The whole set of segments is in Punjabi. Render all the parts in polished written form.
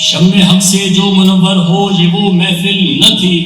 शम्मे हक से जो मुनव्वर हो ये वो महफिल न थी,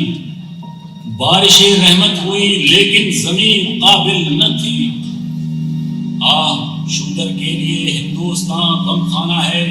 बारिश रहमत हुई लेकिन जमीन काबिल न थी। शुगर के लिए हिंदुस्तान गम खाना है,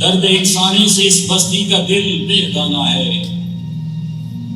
दर्द इंसानी से इस बस्ती का दिल बेगाना है।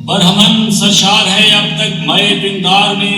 बरहमन सरशार है अब तक मए पिंगार में,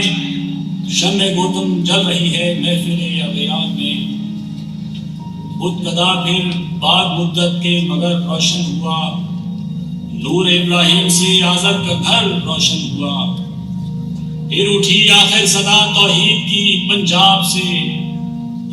शम्मे गौतम जल रही है महफिल अगयार में। बुत कदा फिर बाद मुद्दत के मगर रोशन हुआ, नूर इब्राहिम से आज़द का घर रोशन हुआ। फिर उठी आखिर सदा तौहीद की पंजाब से,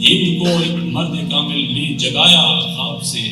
हिंद को एक मर्द कामिल ने जगाया ख्वाब से।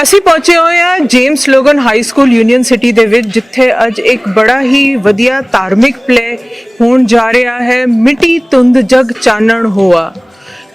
ਅਸੀਂ ਪਹੁੰਚੇ ਹੋਏ ਆ James Logan high school union city ਦੇ ਵਿੱਚ, ਜਿੱਥੇ ਅੱਜ ਇੱਕ ਬੜਾ ਹੀ ਵਧੀਆ ਧਾਰਮਿਕ ਪਲੇ ਹੋਣ ਜਾ ਰਿਹਾ ਹੈ, ਮਿੱਟੀ ਧੁੰਦ ਜਗ ਚਾਨਣ ਹੋਆ।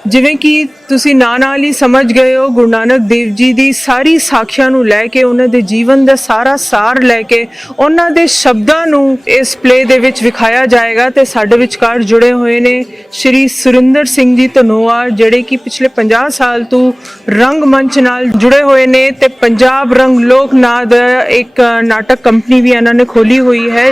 ਜਿਵੇਂ ਕਿ ਤੁਸੀਂ ਨਾਲ ਹੀ ਸਮਝ ਗਏ ਹੋ, ਗੁਰੂ ਨਾਨਕ ਦੇਵ ਜੀ ਦੀ ਸਾਰੀ ਸਾਖੀਆਂ ਨੂੰ ਲੈ ਕੇ, ਉਹਨਾਂ ਦੇ ਜੀਵਨ ਦਾ ਸਾਰਾ ਸਾਰ ਲੈ ਕੇ, ਉਹਨਾਂ ਦੇ ਸ਼ਬਦਾਂ ਨੂੰ ਇਸ ਪਲੇ ਦੇ ਵਿੱਚ ਵਿਖਾਇਆ ਜਾਏਗਾ। ਤੇ ਸਾਡੇ ਵਿਚਕਾਰ ਜੁੜੇ ਹੋਏ ਨੇ ਸ਼੍ਰੀ ਸੁਰਿੰਦਰ ਸਿੰਘ ਜੀ ਧਨੋਆ, ਜਿਹੜੇ ਕਿ ਪਿਛਲੇ 50 ਸਾਲ ਤੋਂ ਰੰਗਮੰਚ ਨਾਲ ਜੁੜੇ ਹੋਏ ਨੇ ਤੇ ਪੰਜਾਬ ਰੰਗ ਲੋਕ ਨਾਦ ਇੱਕ ਨਾਟਕ ਕੰਪਨੀ ਵੀ ਇਹਨਾਂ ਨੇ ਖੋਲੀ ਹੋਈ ਹੈ,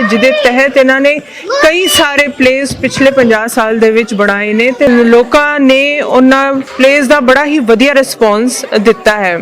ਜਿਹਦੇ ਤਹਿਤ ਇਹਨਾਂ ਨੇ ਕਈ ਸਾਰੇ ਪਲੇਸ ਪਿਛਲੇ 50 ਸਾਲ ਦੇ ਵਿੱਚ ਬਣਾਏ ਨੇ ਤੇ ਲੋਕਾਂ ਨੇ ਉਹਨਾਂ ਪਲੇਸ ਦਾ ਬੜਾ ਹੀ ਵਧੀਆ ਰਿਸਪੌਂਸ ਦਿੱਤਾ ਹੈ।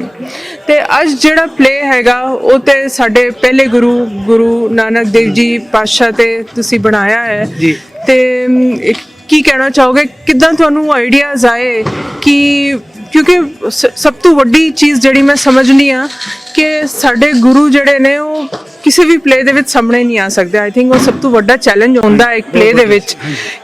ਤੇ ਅੱਜ ਜਿਹੜਾ ਪਲੇ ਹੈਗਾ ਉਹ ਤੇ ਸਾਡੇ ਪਹਿਲੇ ਗੁਰੂ ਨਾਨਕ ਦੇਵ ਜੀ ਪਾਤਸ਼ਾਹ ਤੇ ਤੁਸੀਂ ਬਣਾਇਆ ਹੈ ਜੀ। ਤੇ ਕੀ ਕਹਿਣਾ ਚਾਹੋਗੇ, ਕਿੱਦਾਂ ਤੁਹਾਨੂੰ ਆਈਡੀਆਜ਼ ਆਏ? ਕਿ ਕਿਉਂਕਿ ਸਭ ਤੋਂ ਵੱਡੀ ਚੀਜ਼ ਜਿਹੜੀ ਮੈਂ ਸਮਝਣੀ ਆ ਕਿ ਸਾਡੇ ਗੁਰੂ ਜਿਹੜੇ ਨੇ ਉਹ ਕਿਸੇ ਵੀ ਪਲੇ ਦੇ ਵਿੱਚ ਸਾਹਮਣੇ ਨਹੀਂ ਆ ਸਕਦੇ। ਆਈ ਥਿੰਕ ਉਹ ਸਭ ਤੋਂ ਵੱਡਾ ਚੈਲੰਜ ਹੁੰਦਾ ਹੈ ਇੱਕ ਪਲੇ ਦੇ ਵਿੱਚ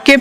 ਕਿ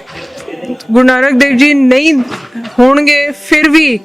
ਗੁਰੂ ਨਾਨਕ ਦੇਵ ਜੀ ਨਹੀਂ ਹੋਣਗੇ, ਫਿਰ ਵੀ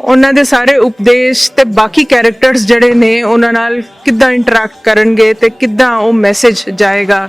ਉਹਨਾਂ ਦੇ ਸਾਰੇ ਉਪਦੇਸ਼ ਤੇ ਬਾਕੀ ਕੈਰੈਕਟਰਸ ਜਿਹੜੇ ਨੇ ਉਹਨਾਂ ਨਾਲ ਕਿੱਦਾਂ ਇੰਟਰੈਕਟ ਕਰਨਗੇ ਤੇ ਕਿੱਦਾਂ ਉਹ ਮੈਸੇਜ ਜਾਏਗਾ।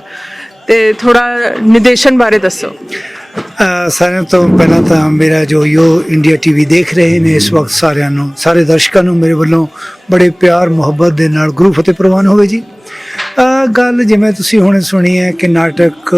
ਤੇ ਥੋੜਾ ਨਿਰਦੇਸ਼ਨ ਬਾਰੇ ਦੱਸੋ। ਸਾਰਿਆਂ ਤੋਂ ਪਹਿਲਾਂ ਤਾਂ ਮੇਰਾ ਜੋ ਇੰਡੀਆ ਟੀਵੀ ਦੇਖ ਰਹੇ ਨੇ ਇਸ ਵਕਤ, ਸਾਰਿਆਂ ਨੂੰ, ਸਾਰੇ ਦਰਸ਼ਕਾਂ ਨੂੰ ਮੇਰੇ ਵੱਲੋਂ ਬੜੇ ਪਿਆਰ ਮੁਹੱਬਤ ਦੇ ਨਾਲ ਗੁਰੂ ਫਤਿਹ ਪ੍ਰਵਾਨ ਹੋਵੇ ਜੀ। ਗੱਲ ਜਿਵੇਂ ਤੁਸੀਂ ਹੁਣੇ ਸੁਣੀ ਹੈ ਕਿ ਨਾਟਕ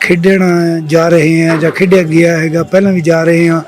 ਖੇਡਣ ਜਾ ਰਹੇ ਹਾਂ ਜਾਂ ਖੇਡਿਆ ਗਿਆ ਹੈਗਾ, ਪਹਿਲਾਂ ਵੀ ਜਾ ਰਹੇ ਹਾਂ,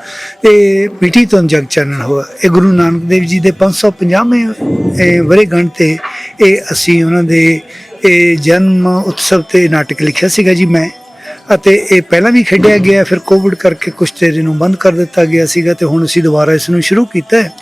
ਤੇ ਮਿੱਟੀ ਤੋਂ ਜਗ ਚਾਨਣ ਹੋਇਆ। ਇਹ ਗੁਰੂ ਨਾਨਕ ਦੇਵ ਜੀ ਦੇ 550ਵੇਂ ਵਰ੍ਹੇਗੰਢ 'ਤੇ ਇਹ ਅਸੀਂ ਉਹਨਾਂ ਦੇ ਇਹ ਜਨਮ ਉਤਸਵ 'ਤੇ ਨਾਟਕ ਲਿਖਿਆ ਸੀਗਾ ਜੀ ਮੈਂ, ਅਤੇ ਇਹ ਪਹਿਲਾਂ ਵੀ ਖੇਡਿਆ ਗਿਆ, ਫਿਰ ਕੋਵਿਡ ਕਰਕੇ ਕੁਛ ਚਿਰ ਇਹਨੂੰ ਬੰਦ ਕਰ ਦਿੱਤਾ ਗਿਆ ਸੀਗਾ ਤੇ ਹੁਣ ਅਸੀਂ ਦੁਬਾਰਾ ਇਸ ਨੂੰ ਸ਼ੁਰੂ ਕੀਤਾ ਹੈ।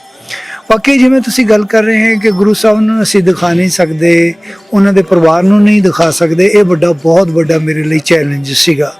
ਬਾਕੀ ਜਿਵੇਂ ਤੁਸੀਂ ਗੱਲ ਕਰ ਰਹੇ ਹੈ ਕਿ ਗੁਰੂ ਸਾਹਿਬ ਨੂੰ ਅਸੀਂ ਦਿਖਾ ਨਹੀਂ ਸਕਦੇ, ਉਹਨਾਂ ਦੇ ਪਰਿਵਾਰ ਨੂੰ ਨਹੀਂ ਦਿਖਾ ਸਕਦੇ, ਇਹ ਬਹੁਤ ਵੱਡਾ ਮੇਰੇ ਲਈ ਚੈਲੰਜ ਸੀਗਾ।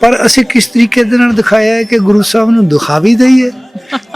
ਪਰ ਅਸੀਂ ਕਿਸ ਤਰੀਕੇ ਦੇ ਨਾਲ ਦਿਖਾਇਆ ਹੈ ਕਿ ਗੁਰੂ ਸਾਹਿਬ ਨੂੰ ਦਿਖਾ ਵੀ ਦਈਏ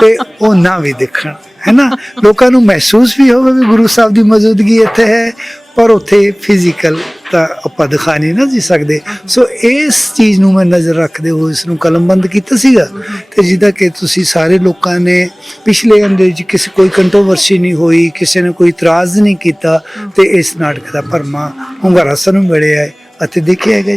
ਤੇ ਉਹ ਨਾ ਵੀ ਦਿਖਣ, ਹੈ ਨਾ, ਲੋਕਾਂ ਨੂੰ ਮਹਿਸੂਸ ਵੀ ਹੋਵੇ ਵੀ ਗੁਰੂ ਸਾਹਿਬ ਦੀ ਮੌਜੂਦਗੀ ਇੱਥੇ ਹੈ, ਪਰ ਉੱਥੇ ਫਿਜ਼ੀਕਲ ਤਾਂ ਆਪਾਂ ਦਿਖਾ ਨਹੀਂ ਨਾ ਜੀ ਸਕਦੇ। ਸੋ ਇਸ ਚੀਜ਼ ਨੂੰ ਮੈਂ ਨਜ਼ਰ ਰੱਖਦੇ ਹੋਏ ਇਸ ਨੂੰ ਕਲਮਬੰਦ ਕੀਤਾ ਸੀਗਾ ਤੇ ਜਿਹਦਾ ਕਿ ਤੁਸੀਂ ਸਾਰੇ ਲੋਕਾਂ ਨੇ ਪਿਛਲੇ ਅੰਦੇ 'ਚ ਕਿਸੇ ਕੋਈ ਕੰਟਰੋਵਰਸੀ ਨਹੀਂ ਹੋਈ, ਕਿਸੇ ਨੇ ਕੋਈ ਇਤਰਾਜ਼ ਨਹੀਂ ਕੀਤਾ ਤੇ ਇਸ ਨਾਟਕ ਦਾ ਭਰਮਾ ਹੁੰਗਾਰਾ ਸਾਨੂੰ ਮਿਲਿਆ ਹੈ ਅਤੇ ਦੇਖਿਆ ਹੈਗਾ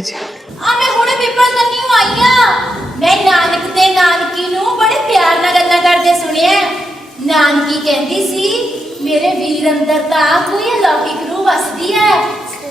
ਜੀ। ਨਾਨਕੀ ਕਹਿੰਦੀ ਸੀ ਮੇਰੇ ਵੀਰ ਅੰਦਰ ਤਾਂ ਕੋਈ ਅਲੌਕਿਕ ਰੂਹ ਵਸਦੀ ਹੈ,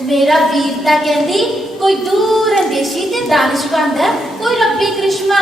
ਮੇਰਾ ਵੀਰ ਤਾਂ ਕਹਿੰਦੀ ਕੋਈ ਦੂਰ ਅੰਦੇਸ਼ੀ ਤੇ ਦਾਨਿਸ਼ਮੰਦ ਹੈ, ਕੋਈ ਰੱਬੀ ਕ੍ਰਿਸ਼ਮਾ।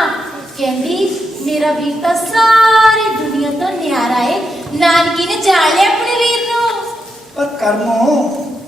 ਕਹਿੰਦੀ ਮੇਰਾ ਵੀਰ ਤਾਂ ਸਾਰੀ ਦੁਨੀਆ ਤੋਂ ਨਿਆਰਾ ਹੈ। ਨਾਨਕੀ ਨੇ ਜਾਣ ਲਿਆ ਆਪਣੇ ਵੀਰ ਨੂੰ। ਪਰ ਕਰਮੋ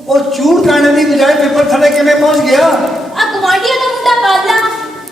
ਉਹ ਚੂੜ ਖਾਣੇ ਦੀ ਬਜਾਏ ਪੇਪਰ ਥੱਲੇ ਕਿਵੇਂ ਪਹੁੰਚ ਗਿਆ? ਆ ਗੁਆਂਢੀਆਂ ਦਾ ਮੁੰਡਾ ਬਾਲਾ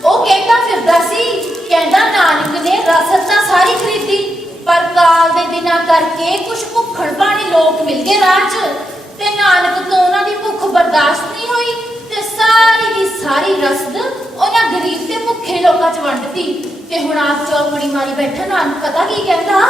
ਉਹ ਕਹਿੰਦਾ ਫਿਰਦਾ ਸੀ, ਕਹਿੰਦਾ ਨਾਨਕ ਨੇ ਰਸਦ ਤਾਂ ਸਾਰੀ ਖਰੀਦੀ, ਪਰ ਕਾਲ ਦੇ ਬਿਨਾਂ ਕਰਕੇ ਕੁਛ ਭੁੱਖਣ ਭਾਣੇ ਲੋਕ ਮਿਲ ਗਏ ਰਾਹ 'ਚ ਤੇ ਨਾਨਕ ਤੋਂ ਉਹਨਾਂ ਦੀ ਭੁੱਖ ਬਰਦਾਸ਼ਤ ਨਹੀਂ ਹੋਈ ਤੇ ਸਾਰੀ ਦੀ ਸਾਰੀ ਰਸਦ ਉਹਨਾਂ ਗਰੀਬ ਤੇ ਭੁੱਖੇ ਲੋਕਾਂ 'ਚ ਵੰਡਤੀ। ਤੇ ਹੁਣ ਆਪ ਚੌਕੜੀ ਮਾਰੀ ਬੈਠਾ ਨਾਨਕ ਪਤਾ ਕੀ ਕਹਿੰਦਾ?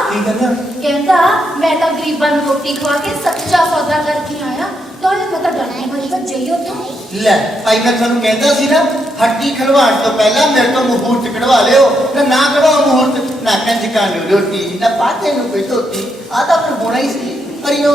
ਕਹਿੰਦਾ ਮੈਂ ਤਾਂ ਗਰੀਬਾਂ ਨੂੰ ਰੋਟੀ ਖਵਾ ਕੇ ਸੱਚਾ ਸੌਦਾ ਕਰਕੇ ਆਇਆ। ਤੁਹਾਨੂੰ ਪਤਾ ਜਾਣਾ ਹੈ ਬੜੀ ਬੱਚੇ ਹੀ ਉੱਥੋਂ। ਲੈ ਭਾਈ ਮੈਂ ਤੁਹਾਨੂੰ ਕਹਿੰਦਾ ਸੀ ਨਾ ਹੱਡੀ ਖਲਵਾਣ ਤੋਂ ਪਹਿਲਾਂ ਮੇਰੇ ਤੋਂ ਮੁਹੂਰਤ ਕਢਵਾ ਲਿਓ ਨਾ ਕਢਵਾਓ ਮੁਹੂਰਤ ਨਾ ਕੰਜਕਾਂ ਨੂੰ ਰੋਟੀ ਨਾ ਬਾਤੇ ਨੂੰ ਕੋਈ ਧੋਤੀ ਆ ਤਾਂ ਫਿਰ ਹੋਣਾ ਹੀ ਸੀ ਕਰਿਓ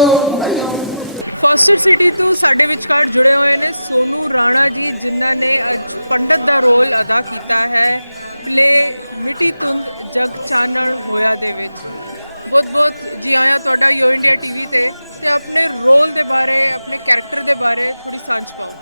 ਫੋਸਟਰ ਸਿਟੀ ਤੋਂ ਸਾਡੇ ਵਿਚਕਾਰ ਜੁੜੇ ਹੋਏ ਨੇ ਸੋਨੂ ਰਾਣਾ ਜੀ, ਜਿਨ੍ਹਾਂ ਨੇ ਅੱਜ ਪੰਡਤ ਦਾ ਰੋਲ ਅਦਾ ਕੀਤਾ ਹੈ ਪਲੇ ਮਿੱਟੀ ਧੁੰਦ ਜਗ ਚਾਨਣ ਹੋਇਆ ਦੇ ਵਿੱਚ। ਬਹੁਤ ਬਹੁਤ ਜੀ ਆਇਆਂ ਤੁਹਾਡਾ ਯੋ ਇੰਡੀਆ ਟੀਵੀ ਤੇ ਆਪਣੇ ਰੋਲ ਦੇ ਬਾਰੇ, ਆਪਣੇ ਕੈਰੈਕਟਰ ਦੇ ਬਾਰੇ ਥੋੜੀ ਸਾਂਝ ਪਾਓ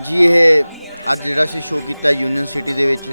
ਜੀ। ਇਹ ਅੱਜ ਜਿਹੜਾ ਅਸੀਂ ਸ਼ੋਅ ਕੀਤਾ ਯੂਨੀਅਨ ਸਿਟੀ ਦੇ ਵਿੱਚ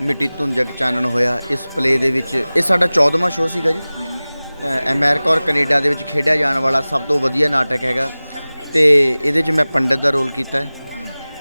ਮਿੱਟੀ ਧੁੰਦ ਜਗ ਚਾਨਣ ਹੋਇਆ, ਇਸ ਪਲੇ ਦੇ ਵਿੱਚ ਇਹ ਸਾਡਾ 14ਵਾਂ ਸ਼ੋਅ ਸੀਗਾ ਜੀ। ਅਮਰੀਕਾ ਔਰ ਕੈਨੇਡਾ ਦੇ ਵਿੱਚ ਖੇਡਿਆ ਜਾਣ ਵਾਲਾ ਸਭ ਤੋਂ ਵਧੀਆ ਨਾਟਕ ਹੈਗਾ ਤੇ ਇਹਦੇ 'ਚ ਮੈਂ ਪੰਡਤ ਦਾ ਰੋਲ ਕੀਤਾ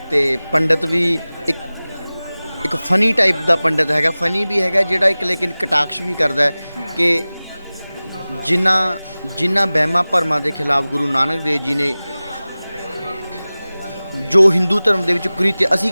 ਤੇ ਪੰਡਤ ਵੀ ਇੱਕ ਫਨੀ ਟਾਈਪ ਦਾ ਪੰਡਤ ਹੈਗਾ, ਫਨੀ ਵੀ ਹੈਗਾ ਜਿਹੜਾ ਇੱਕ ਲੇਕਿਨ ਕਟਾਕਸ਼ ਵੀ ਕਰਦਾ ਹੈ ਕਿ ਜਿਨ੍ਹਾਂ ਵਹਿਮਾਂ ਭਰਮਾਂ ਦੇ ਖਿਲਾਫ ਗੁਰੂ ਨਾਨਕ ਦੇਵ ਜੀ ਨੇ ਜੋ ਹਿੰਦੂ ਧਰਮ ਦੇ ਵਿੱਚ ਕੁਰੀਤੀ, ਅਸੀਂ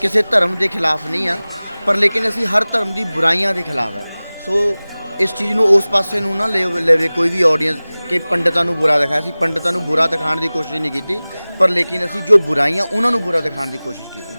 ਕਿਸੇ ਧਰਮ ਦੇ ਖਿਲਾਫ ਨਹੀਂ ਆ ਪਰ ਲੇਕਿਨ ਅਸੀਂ ਹਰ ਧਰਮ ਦੀ ਬੁਰਾਈਆਂ ਦੇ ਖਿਲਾਫ ਹੈ। ਸੋ ਇਸ ਚੀਜ਼ ਨੂੰ ਉਸ ਪਾਸੇ ਨੂੰ ਨਾ ਲਵੇ ਕੋਈ ਵੀ ਆਡੀਅנס ਕਿ ਪੰਡਤਾਂ ਨੂੰ ਬੁਰਾ ਦਿਖਾਇਆ। ਅਸੀਂ ਪੰਡਤਾਂ ਨੂੰ ਬੁਰਾ ਦਿਖਾਉਣ ਦੀ ਕੋਸ਼ਿਸ਼ ਨਹੀਂ ਕੀਤੀ ਪਰ ਲੇਕਿਨ ਅਸੀਂ ਜੋ ਬੁਰਾਈਆਂ ਉਹਨਾਂ ਨੂੰ ਬੁਰਾ ਦਿਖਾਉਣ ਦੀ ਕੋਸ਼ਿਸ਼ ਕੀਤੀ।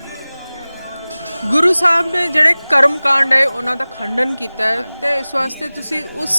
ਗੁਰੂ ਸਾਹਿਬ ਨੇ ਜਿਹੜੇ ਕਰਮ ਕਾਂਡ ਹੈ ਉਹਨਾਂ ਦਾ ਖੰਡਨ ਕੀਤਾ ਹੈ ਤੇ ਇਸ ਵਾਸਤੇ ਤੁਸੀਂ ਉਸ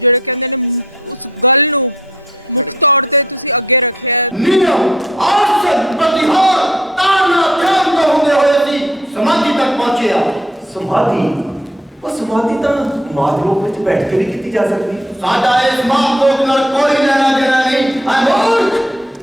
ਜਿਹੜੇ ਕਹਿੰਦੇ ਨੇ ਉਸ ਗੱਲ ਨੂੰ ਮੁੱਖ ਤੌਰ ਤੇ ਤੁਸੀਂ ਅੱਗੇ ਰੱਖਿਆ ਹੈ। ਨਿਯਮ ਆਸਨ ਪ੍ਰਤਿਹਾਰ ਤਾਰਨਾ ਧਿਆਨ ਤੋਂ ਹੁੰਦੇ ਹੋਏ ਅਸੀਂ ਸਮਾਧੀ ਤੱਕ ਪਹੁੰਚੇ ਆ। ਸਮਾਧੀ ਉਹ ਸਮਾਧੀ ਤਾਂ ਮਾਤਲੋਕ ਵਿੱਚ ਬੈਠ ਕੇ ਨਹੀਂ ਕੀਤੀ ਜਾ ਸਕਦੀ। ਸਾਡਾ ਇਸ ਮਾਤਲੋਕ ਨਾਲ ਕੋਈ ਲੈਣਾ ਦੇਣਾ ਨਹੀਂ। ਮੂਰਖ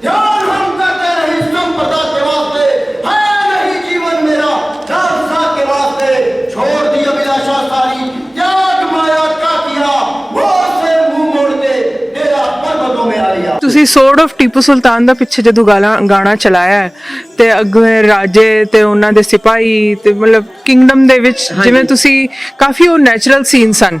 ਧਿਆਨ ਹਮ करते नहीं संपदा के वास्ते है नहीं जीवन मेरा रास्ता के वास्ते छोड़ दी अभिलाषा सारी त्याग माया का किया वो से मुंह मोड़ के तेरा पर्वतों में आ लिया। ਤੁਸੀਂ ਸੋਰਡ ਆਫ ਟੀਪੂ ਸੁਲਤਾਨ ਦਾ ਪਿੱਛੇ ਜਦੋਂ ਗਾਣਾ ਚਲਾਇਆ ਹੈ ਤੇ ਅੱਗੇ ਰਾਜੇ ਤੇ ਉਹਨਾਂ ਦੇ ਸਿਪਾਹੀ ਤੇ ਮਤਲਬ ਕਿੰਗਡਮ ਦੇ ਵਿੱਚ ਜਿਵੇਂ ਤੁਸੀਂ ਕਾਫੀ ਉਹ ਨੈਚੁਰਲ ਸੀਨ ਸਨ।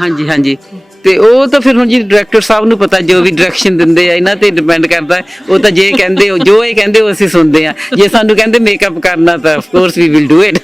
ਹਾਂਜੀ ਹਾਂਜੀ ਤੇ ਉਹ ਤਾਂ ਫਿਰ ਹੁਣ ਜੀ ਡਾਇਰੈਕਟਰ ਸਾਹਿਬ ਨੂੰ ਪਤਾ, ਜੋ ਵੀ ਡਾਇਰੈਕਸ਼ਨ ਦਿੰਦੇ ਆ ਇਹਨਾਂ ਤੇ ਡਿਪੈਂਡ ਕਰਦਾ। ਉਹ ਤਾਂ ਜੇ ਕਹਿੰਦੇ ਜੋ ਇਹ ਕਹਿੰਦੇ ਉਹ ਅਸੀਂ ਸੁਣਦੇ ਆ। ਜੇ ਸਾਨੂੰ ਕਹਿੰਦੇ ਮੇਕਅਪ ਕਰਨਾ ਤਾਂ of course we will do it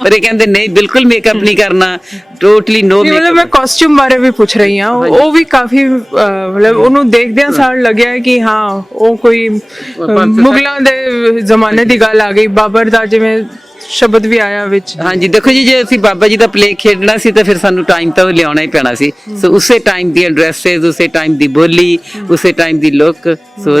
ਪਰ ਇਹ ਕਹਿੰਦੇ ਨਹੀਂ ਬਿਲਕੁਲ ਮੇਕਅਪ ਨਹੀਂ ਕਰਨਾ, ਟੋਟਲੀ ਨੋ ਮੇਕਅਪ। ਮਤਲਬ ਮੈਂ ਕਾਸਟਿਊਮ ਬਾਰੇ ਵੀ ਪੁੱਛ ਰਹੀ ਹਾਂ, ਉਹ ਵੀ ਕਾਫੀ ਮਤਲਬ ਉਹਨੂੰ ਦੇਖਦਿਆਂ ਸਾਰ ਲੱਗਿਆ ਕਿ ਹਾਂ ਉਹ ਕੋਈ ਮੁਗਲਾਂ ਦੇ ਜ਼ਮਾਨੇ ਦੀ ਗੱਲ ਆ ਗਈ। ਬਾਬਰ ਦਾ ਜਿਵੇਂ ਸ਼ਬਦ ਵੀ ਆਇਆ ਵਿੱਚ। ਹਾਂਜੀ ਦੇਖੋ ਜੀ, ਜੇ ਅਸੀਂ ਬਾਬਾ ਜੀ ਦਾ ਪਲੇ ਖੇਡਣਾ ਸੀ ਤਾਂ ਫਿਰ ਸਾਨੂੰ ਟਾਈਮ ਤਾਂ ਲਿਆਉਣਾ ਹੀ ਪੈਣਾ ਸੀ। ਸੋ ਉਸੇ ਟਾਈਮ ਦੀਆਂ ਡਰੈਸਸ, ਉਸੇ ਟਾਈਮ ਦੀ ਬੋਲੀ, ਉਸੇ ਟਾਈਮ ਦੀ ਲੁੱਕ, ਸੋ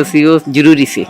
ਅਸੀਂ ਉਹ ਜ਼ਰੂਰੀ ਸੀ।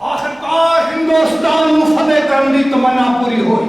आखिरकार हिंदुस्तान ਨੂੰ ਫਤਿਹ ਕਰਨ ਦੀ ਤਮੰਨਾ ਪੂਰੀ ਹੋਈ।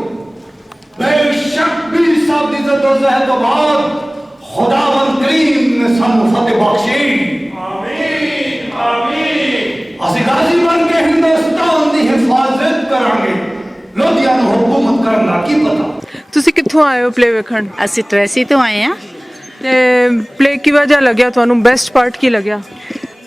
बेशक 20 साल की जद्दोजहद तो बाद खुदावंद करीम ने सानू फतेह बख्शी। आमीन आमीन। ਅਸੀਂ गाजी बन के हिंदुस्तान ਦੀ हिफाजत करांगे। ਲੋਧੀਆਂ हुकूमत करन ਦਾ ਕੀ ਪਤਾ। ਤੁਸੀਂ ਕਿੱਥੋਂ ਆਏ ਹੋ ਪਲੇ ਵੇਖਣ? ਅਸੀਂ ਟ੍ਰੈਸੀ ਤੋਂ ਆਏ ਆ ਤੇ ਪਲੇ ਕਿਵੇਂ ਜਿਹਾ ਲੱਗਿਆ ਤੁਹਾਨੂੰ? ਬੈਸਟ ਪਾਰਟ ਕੀ ਲੱਗਿਆ?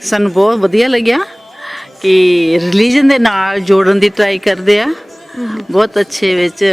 ਸਾਨੂੰ ਬਹੁਤ ਵਧੀਆ ਲੱਗਿਆ ਕਿ ਰਿਲੀਜਨ ਦੇ ਨਾਲ ਜੋੜਨ ਦੀ ਟਰਾਈ ਕਰਦੇ ਆ। ਬਹੁਤ ਅੱਛੇ ਵਿੱਚ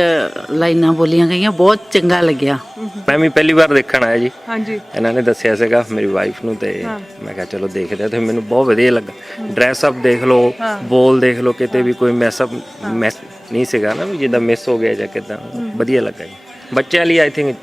ਲਾਈਨਾਂ ਬੋਲੀਆਂ ਗਈਆਂ, ਬਹੁਤ ਚੰਗਾ ਲੱਗਿਆ। ਮੈਂ ਵੀ ਪਹਿਲੀ ਵਾਰ ਦੇਖਣ ਆਇਆ ਜੀ। ਹਾਂਜੀ, ਇਹਨਾਂ ਨੇ ਦੱਸਿਆ ਸੀਗਾ ਮੇਰੀ ਵਾਈਫ ਨੂੰ ਤੇ ਮੈਂ ਕਿਹਾ ਚਲੋ ਦੇਖਦੇ ਆ ਤੇ ਮੈਨੂੰ ਬਹੁਤ ਵਧੀਆ ਲੱਗਾ। ਡਰੈਸ ਅਪ ਦੇਖ ਲਓ, ਬੋਲ ਦੇਖ ਲਓ, ਕਿਤੇ ਵੀ ਕੋਈ ਮੈਸ ਨਹੀਂ ਸੀਗਾ ਨਾ ਵੀ ਜਿੱਦਾਂ ਮਿਸ ਹੋ ਗਿਆ ਜਾਂ ਕਿਦਾਂ। ਵਧੀਆ ਲੱਗਾ ਜੀ। ਬੱਚਿਆਂ ਲਈ ਆਈ ਥਿੰਕ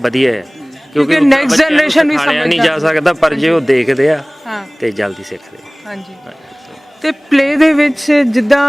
ਵਧੀਆ ਹੈ ਕਿਉਂਕਿ ਨੈਕਸਟ ਜਨਰੇਸ਼ਨ ਵੀ ਸਮਝਦਾ ਨਹੀਂ ਜਾ ਸਕਦਾ ਪਰ ਜੇ ਉਹ ਦੇਖਦੇ ਆ ਤੇ ਜਲਦੀ ਸਿੱਖਦੇ। ਹਾਂਜੀ। ਤੇ ਪਲੇ ਦੇ ਵਿੱਚ ਜਿੱਦਾਂ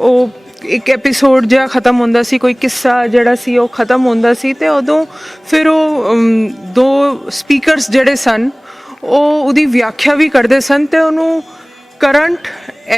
ਉਹ ਇੱਕ ਐਪੀਸੋਡ ਜਿਹਾ ਖਤਮ ਹੁੰਦਾ ਸੀ, ਕੋਈ ਕਿੱਸਾ ਜਿਹੜਾ ਸੀ ਉਹ ਖਤਮ ਹੁੰਦਾ ਸੀ ਤੇ ਉਦੋਂ ਫਿਰ ਉਹ ਦੋ ਸਪੀਕਰਸ ਜਿਹੜੇ ਸਨ ਉਹ ਉਹਦੀ ਵਿਆਖਿਆ ਵੀ ਕਰਦੇ ਸਨ ਤੇ ਉਹਨੂੰ ਕਰੰਟ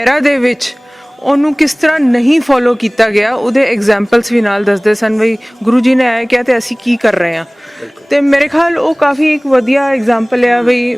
ਐਰਾ ਦੇ ਵਿੱਚ ਉਹਨੂੰ ਕਿਸ ਤਰ੍ਹਾਂ ਨਹੀਂ ਫੋਲੋ ਕੀਤਾ ਗਿਆ ਉਹਦੇ ਐਗਜ਼ਾਮਪਲਸ ਵੀ ਨਾਲ ਦੱਸਦੇ ਸਨ ਵੀ ਗੁਰੂ ਜੀ ਨੇ ਆਇਆ ਕਿਹਾ ਤੇ ਅਸੀਂ ਕੀ ਕਰ ਰਹੇ ਹਾਂ। ਤੇ ਮੇਰੇ ਖਿਆਲ ਉਹ ਕਾਫੀ ਇੱਕ ਵਧੀਆ ਐਗਜ਼ਾਮਪਲ ਆ ਵੀ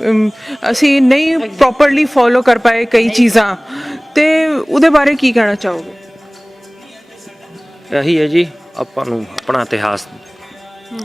ਅਸੀਂ ਨਹੀਂ ਪ੍ਰੋਪਰਲੀ ਫੋਲੋ ਕਰ ਪਾਏ ਕਈ ਚੀਜ਼ਾਂ, ਤੇ ਉਹਦੇ ਬਾਰੇ ਕੀ ਕਹਿਣਾ ਚਾਹੋਗੇ? ਇਹੀ ਹੈ ਜੀ, ਆਪਾਂ ਨੂੰ ਆਪਣਾ ਇਤਿਹਾਸ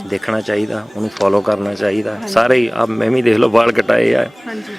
ਦੇਖਣਾ ਚਾਹੀਦਾ, ਉਹਨੂੰ ਫੋਲੋ ਕਰਨਾ ਚਾਹੀਦਾ। ਸਾਰੇ ਹੀ ਆ ਮੈਂ ਵੀ ਦੇਖ ਲਓ ਵਾਲ ਕਟਾਏ ਆ। ਹਾਂਜੀ,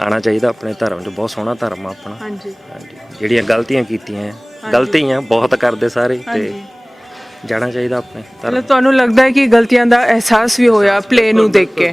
ਆਉਣਾ ਚਾਹੀਦਾ ਆਪਣੇ ਧਰਮ 'ਚ। ਬਹੁਤ ਸੋਹਣਾ ਧਰਮ ਆ ਆਪਣਾ। ਹਾਂਜੀ ਹਾਂਜੀ। ਜਿਹੜੀਆਂ ਗਲਤੀਆਂ ਕੀਤੀਆਂ, ਗਲਤੀਆਂ ਬਹੁਤ ਕਰਦੇ ਸਾਰੇ, ਤੇ ਜਾਣਾ ਚਾਹੀਦਾ ਆਪਣੇ ਧਰਮ। ਤੁਹਾਨੂੰ ਲੱਗਦਾ ਹੈ ਕਿ ਗਲਤੀਆਂ ਦਾ ਅਹਿਸਾਸ ਵੀ ਹੋਇਆ ਪਲੇ ਨੂੰ ਦੇਖ ਕੇ?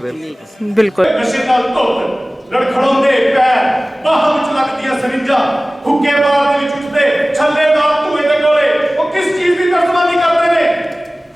ਬਿਲਕੁਲ। ਨਸ਼ੇ ਨਾਲ ਧੁੱਤ ਲੜਖੜਾਉਂਦੇ ਪੈਰ, ਬਾਹਾਂ ਵਿੱਚ ਲੱਗਦੀਆਂ ਸਰਿੰਜਾਂ, ਹੁੱਕੇ ਬਾਰ ਦੇ ਵਿੱਚ ਉੱਠਦੇ ਛੱਲੇਦਾਰ ਧੂਏ ਦੇ ਗੋਲੇ, ਉਹ ਕਿਸ ਚੀਜ਼ ਦੀ ਤਰਜਮਾਨੀ ਕਰਦੇ ਨੇ?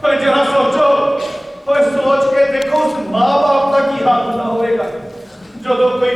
ਪਰ ਜਰਾ ਸੋ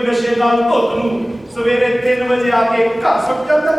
ਨਸ਼ੇ ਨਾਲ ਧੁੱਤ ਨੂੰ ਸਵੇਰੇ 3 ਵਜੇ ਆ ਕੇ ਘਰ ਸੁੱਟ ਜਾਂਦਾ।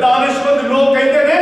ਦਾਨਿਸ਼ਮੰਦ ਲੋਕ ਕਹਿੰਦੇ ਨੇ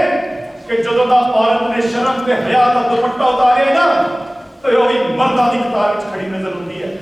ਕਿ ਜਦੋਂ ਦਾ ਔਰਤ ਨੇ ਸ਼ਰਮ ਤੇ ਹਯਾ ਦਾ ਦੁਪੱਟਾ ਉਤਾਰਿਆ ਨਾ, ਤੇ ਉਹ ਵੀ ਮਰਦਾਂ ਦੀ ਕਤਾਰ ਵਿੱਚ ਖੜੀ ਨਜ਼ਰ ਆਉਂਦੀ ਹੈ,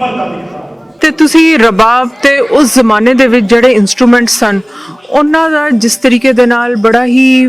ਮਰਦਾਂ ਦੀ ਕਤਾਰ। ਤੇ ਤੁਸੀਂ ਰਬਾਬ ਤੇ ਉਸ ਜ਼ਮਾਨੇ ਦੇ ਵਿੱਚ ਜਿਹੜੇ ਇਨਸਟਰੂਮੈਂਟ ਸਨ ਉਹਨਾਂ ਦਾ ਜਿਸ ਤਰੀਕੇ ਦੇ ਨਾਲ ਬੜਾ ਹੀ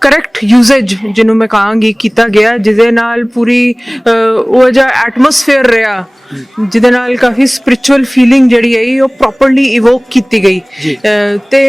ਕਰੈਕਟ ਯੂਜ਼ੇਜ ਜਿਹਨੂੰ ਮੈਂ ਕਹਾਂਗੀ ਕੀਤਾ ਗਿਆ, ਜਿਹਦੇ ਨਾਲ ਪੂਰੀ ਉਹ ਜਿਹਾ ਐਟਮੋਸਫੇਅਰ ਰਿਹਾ, ਜਿਹਦੇ ਨਾਲ ਕਾਫੀ ਸਪਿਰਿਚੁਅਲ ਫੀਲਿੰਗ ਜਿਹੜੀ ਹੈ ਉਹ ਪ੍ਰੋਪਰਲੀ ਇਵੋਕ ਕੀਤੀ ਗਈ। ਤੇ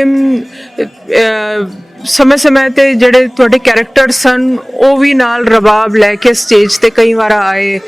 ਸਮੇਂ ਤੇ ਜਿਹੜੇ ਤੁਹਾਡੇ ਕੈਰੈਕਟਰ ਸਨ ਉਹ ਵੀ ਨਾਲ ਰਬਾਬ ਲੈ ਕੇ ਸਟੇਜ ਤੇ ਕਈ ਵਾਰ ਆਏ,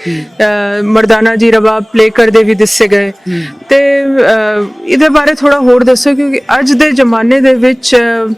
ਮਰਦਾਨਾ ਜੀ ਰਬਾਬ ਪਲੇ ਕਰਦੇ ਵੀ ਦਿਸੇ ਗਏ। ਤੇ ਇਹਦੇ ਬਾਰੇ ਥੋੜਾ ਹੋਰ ਦੱਸੋ, ਕਿਉਂਕਿ ਅੱਜ ਦੇ ਜ਼ਮਾਨੇ ਦੇ ਵਿੱਚ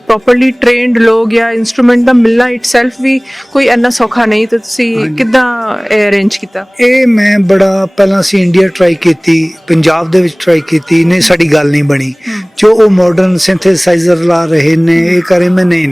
ਪ੍ਰੋਪਰਲੀ ਟ੍ਰੇਨਡ ਲੋਕ ਜਾਂ ਇਨਸਟਰੂਮੈਂਟ ਦਾ ਮਿਲਣਾ ਇਟਸੈਲਫ ਵੀ ਕੋਈ ਇੰਨਾ ਸੌਖਾ ਨਹੀਂ। ਤੇ ਤੁਸੀਂ ਕਿੱਦਾਂ ਅਰੇਂਜ ਕੀਤਾ? ਇਹ ਮੈਂ ਬੜਾ ਪਹਿਲਾਂ ਅਸੀਂ ਇੰਡੀਆ ਟਰਾਈ ਕੀਤੀ, ਪੰਜਾਬ ਦੇ ਵਿੱਚ ਟਰਾਈ ਕੀਤੀ, ਨਹੀਂ ਸਾਡੀ ਗੱਲ ਨਹੀਂ ਬਣੀ। ਜੋ ਉਹ ਮਾਡਰਨ ਸਿੰਥੇਸਾਈਜ਼ਰ ਲਾ ਰਹੇ ਨੇ ਇਹ ਕਰੇ ਮੈਂ ਨਹੀਂ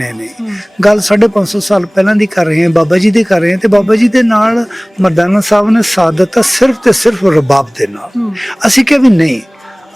ਗੱਲ 550 ਸਾਲ ਪਹਿਲਾਂ ਦੀ ਕਰ ਰਹੇ ਹਾਂ, ਬਾਬਾ ਜੀ ਦੀ ਕਰ ਰਹੇ ਹਾਂ। ਤੇ ਬਾਬਾ ਜੀ ਦੇ ਨਾਲ ਮਰਦਾਨਾ ਸਾਹਿਬ ਨੇ ਸਾਥ ਦਿੱਤਾ ਸਿਰਫ ਤੇ ਸਿਰਫ ਰਬਾਬ ਦੇ ਨਾਲ। ਅਸੀਂ ਕਿਹਾ ਵੀ ਨਹੀਂ,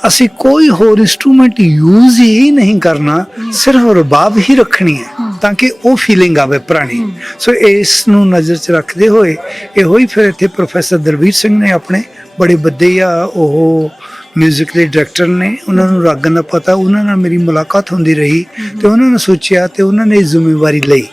ਅਸੀਂ ਕੋਈ ਹੋਰ ਇੰਸਟਰੂਮੈਂਟ ਯੂਜ਼ ਹੀ ਨਹੀਂ ਕਰਨਾ, ਸਿਰਫ ਰਬਾਬ ਹੀ ਰੱਖਣੀ ਹੈ ਤਾਂ ਕਿ ਉਹ ਫੀਲਿੰਗ ਆਵੇ ਪੁਰਾਣੀ। ਸੋ ਇਸ ਨੂੰ ਨਜ਼ਰ 'ਚ ਰੱਖਦੇ ਹੋਏ ਇਹੋ ਹੀ ਫਿਰ ਇੱਥੇ ਪ੍ਰੋਫੈਸਰ ਦਲਵੀਰ ਸਿੰਘ ਨੇ ਆਪਣੇ ਬੜੇ ਵਧੀਆ ਉਹ ਮਿਊਜ਼ਿਕ ਦੇ ਡਾਇਰੈਕਟਰ ਨੇ, ਉਹਨਾਂ ਨੂੰ ਰਾਗਾਂ ਦਾ ਪਤਾ, ਉਹਨਾਂ ਨਾਲ ਮੇਰੀ ਮੁਲਾਕਾਤ ਹੁੰਦੀ ਰਹੀ ਤੇ ਉਹਨਾਂ ਨੇ ਸੋਚਿਆ ਤੇ ਉਹਨਾਂ ਨੇ ਇਹ ਜ਼ਿੰਮੇਵਾਰੀ ਲਈ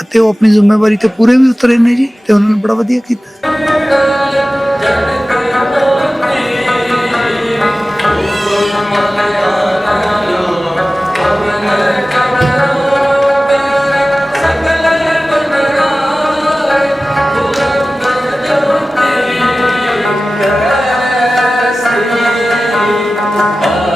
ਅਤੇ ਉਹ ਆਪਣੀ ਜ਼ਿੰਮੇਵਾਰੀ ਤੇ ਪੂਰੇ ਵੀ ਉਤਰੇ ਨੇ ਜੀ, ਤੇ ਉਹਨਾਂ ਨੇ ਬੜਾ ਵਧੀਆ ਕੀਤਾ।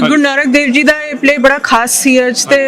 ਗੁਰੂ ਨਾਨਕ ਦੇਵ ਜੀ ਦਾ ਇਹ ਪਲੇ ਬੜਾ ਖਾਸ ਸੀ ਅੱਜ, ਤੇ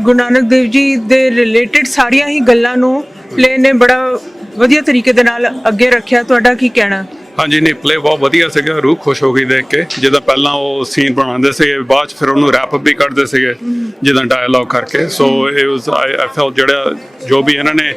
ਗੁਰੂ ਨਾਨਕ ਦੇਵ ਜੀ ਦੇ ਰਿਲੇਟਡ ਸਾਰੀਆਂ ਹੀ ਗੱਲਾਂ ਨੂੰ ਪਲੇ ਨੇ ਬੜਾ ਵਧੀਆ ਤਰੀਕੇ ਦੇ ਨਾਲ ਅੱਗੇ ਰੱਖਿਆ। ਤੁਹਾਡਾ ਕੀ ਕਹਿਣਾ? ਹਾਂਜੀ, ਨਹੀਂ ਪਲੇ ਬਹੁਤ ਵਧੀਆ ਸੀਗਾ, ਰੂਹ ਖੁਸ਼ ਹੋ ਗਈ ਦੇਖ ਕੇ। ਜਿੱਦਾਂ ਪਹਿਲਾਂ ਉਹ ਸੀਨ ਬਣਾਉਂਦੇ ਸੀਗੇ, ਬਾਅਦ 'ਚ ਫਿਰ ਉਹਨੂੰ ਰੈਪ ਵੀ ਕਰਦੇ ਸੀਗੇ ਜਿੱਦਾਂ ਡਾਇਲੌਗ ਕਰਕੇ। ਸੋ ਇਹ ਵਾਸ ਆਈ ਫੈਲ ਜਿਹੜਾ ਜੋ ਵੀ ਇਹਨਾਂ ਨੇ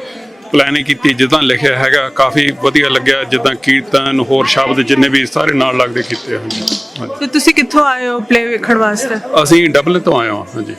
ਪਲੈਨਿੰਗ ਕੀਤੀ, ਜਿੱਦਾਂ ਲਿਖਿਆ ਹੈਗਾ, ਕਾਫੀ ਵਧੀਆ ਲੱਗਿਆ। ਜਿੱਦਾਂ ਕੀਰਤਨ ਹੋਰ ਸ਼ਬਦ ਜਿੰਨੇ ਵੀ ਸਾਰੇ ਨਾਲ ਲੱਗਦੇ ਕੀਤੇ ਹਨ। ਤੇ ਤੁਸੀਂ ਕਿੱਥੋਂ ਆਏ ਹੋ ਪਲੇ ਵੇਖਣ ਵਾਸਤੇ? ਅਸੀਂ ਡਬਲ ਤੋਂ ਆਏ ਹਾਂ। ਹਾਂਜੀ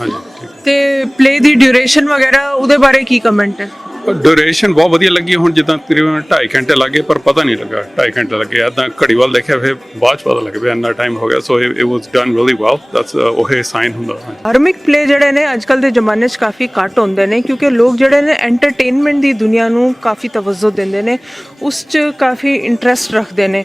ਹਾਂਜੀ, ਠੀਕ। ਤੇ ਪਲੇ ਦੀ ਡਿਊਰੇਸ਼ਨ ਵਗੈਰਾ ਉਹਦੇ ਬਾਰੇ ਕੀ ਕਮੈਂਟ ਹੈ? ਡਿਊਰੇਸ਼ਨ ਬਹੁਤ ਵਧੀਆ ਲੱਗੀ। ਹੁਣ ਜਿੱਦਾਂ ਤਕਰੀਬਨ 2.5 ਘੰਟੇ ਲੱਗੇ, ਪਰ ਪਤਾ ਨਹੀਂ ਲੱਗਾ 2.5 ਘੰਟੇ ਲੱਗੇ। ਇੱਦਾਂ ਘੜੀ ਵੱਲ ਦੇਖਿਆ ਫਿਰ ਬਾਅਦ 'ਚ ਪਤਾ ਲੱਗ ਪਿਆ ਇੰਨਾ ਟਾਈਮ ਹੋ ਗਿਆ। So it was done really well. That's ਉਹ ਸਾਈਨ ਹੁੰਦਾ। ਧਾਰਮਿਕ ਪਲੇ ਜਿਹੜੇ ਨੇ ਅੱਜ ਕੱਲ੍ਹ ਦੇ ਜ਼ਮਾਨੇ 'ਚ ਕਾਫੀ ਘੱਟ ਹੁੰਦੇ ਨੇ, ਕਿਉਂਕਿ ਲੋਕ ਜਿਹੜੇ ਨੇ ਐਂਟਰਟੇਨਮੈਂਟ ਦੀ ਦੁਨੀਆ ਨੂੰ ਕਾਫੀ ਤਵੱਜੋ ਦਿੰਦੇ ਨੇ, ਉਸ 'ਚ ਕਾਫੀ ਇੰਟਰਸਟ ਰੱਖਦੇ ਨੇ।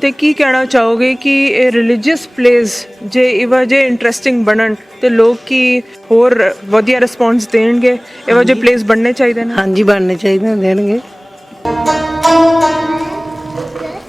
ਤੇ ਕੀ ਕਹਿਣਾ ਚਾਹੋਗੇ ਕਿ ਇਹ ਰਿਲੀਜੀਅਸ ਪਲੇਜ਼ ਜੇ ਇਹੋ ਜਿਹੇ ਇੰਟਰਸਟਿੰਗ ਬਣਨ ਤੇ ਲੋਕ ਕੀ ਹੋਰ ਵਧੀਆ ਰਿਸਪੌਂਸ ਦੇਣਗੇ? ਇਹੋ ਜਿਹੇ ਪਲੇਜ਼ ਬਣਨੇ ਚਾਹੀਦੇ ਨੇ। ਹਾਂਜੀ, ਬਣਨੇ ਚਾਹੀਦੇ, ਦੇਣਗੇ।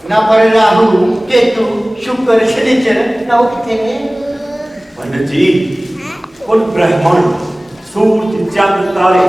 ਨਾ ਪਰ ਰਾਹੂ ਕੇਤੂ ਸ਼ੁਕਰ ਸ਼ਨੀਚਰ ਨਾ ਉਹ ਕਿੱਥੇ ਨੇ? ਪੰਡਤ ਜੀ, ਕੁੱਲ ਬ੍ਰਹਮੰਡ, ਸੂਰਜ, ਚੰਦ, ਤਾਰੇ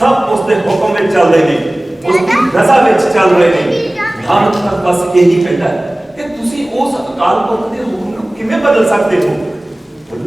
ਸਭ ਉਸ ਦੇ ਹੁਕਮ ਵਿੱਚ ਚੱਲਦੇ ਨੇ, ਉਸ ਦੀ ਰਜ਼ਾ ਵਿੱਚ ਚੱਲ ਰਹੇ ਨੇ। ਧਿਆਨ ਤੱਕ ਬਸ ਇਹੀ ਕਹਿੰਦਾ ਹੈ ਕਿ ਤੁਸੀਂ ਉਸ ਅਕਾਲ ਪੁਰਖ ਦੇ ਹੁਕਮ ਨੂੰ ਕਿਵੇਂ ਬਦਲ ਸਕਦੇ ਹੋ?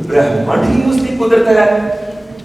ਬ੍ਰਹਮੰਡ ਹੀ ਉਸ ਦੀ ਕੁਦਰਤ ਹੈ।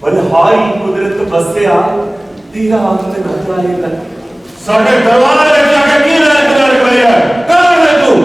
ਬਲਹਾਰੀ ਕੁਦਰਤ ਵਸਿਆ ਤੇਰਾ ਅੰਤ ਘਟਾ ਲੈ। ਸਾਡੇ ਦਰਬਾਰ ਵਿੱਚ ਆ ਕੇ ਕੀ ਲੈਣ ਕਰਿਆ? ਕੌਣ ਹੈ ਤੂੰ?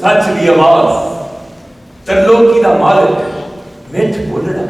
ਸੱਚ ਦੀ ਆਵਾਜ਼, ਤਰਲੋਕੀ ਦਾ ਮਾਲਕ, ਮਿੱਠ ਬੋਲਣਾ,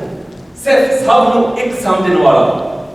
ਸਿਰਫ ਸਭ ਨੂੰ ਇੱਕ ਸਮਝਣ ਵਾਲਾ,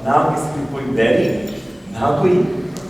ਨਾ ਕਿਸੇ ਨੂੰ ਕੋਈ ਬੈਰੀ, ਨਾ ਕੋਈ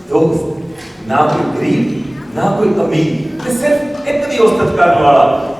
ਦੋਸਤ, ਨਾ ਕੋਈ ਗਰੀਬ, ਨਾ ਕੋਈ ਅਮੀਰ, ਤੇ ਸਿਰਫ ਇੱਕ ਦੀ ਉਸਤਤ ਕਰਨ ਵਾਲਾ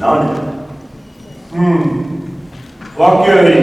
ਨਾਨਕ। ਵਾਕਿਆ ਹੀ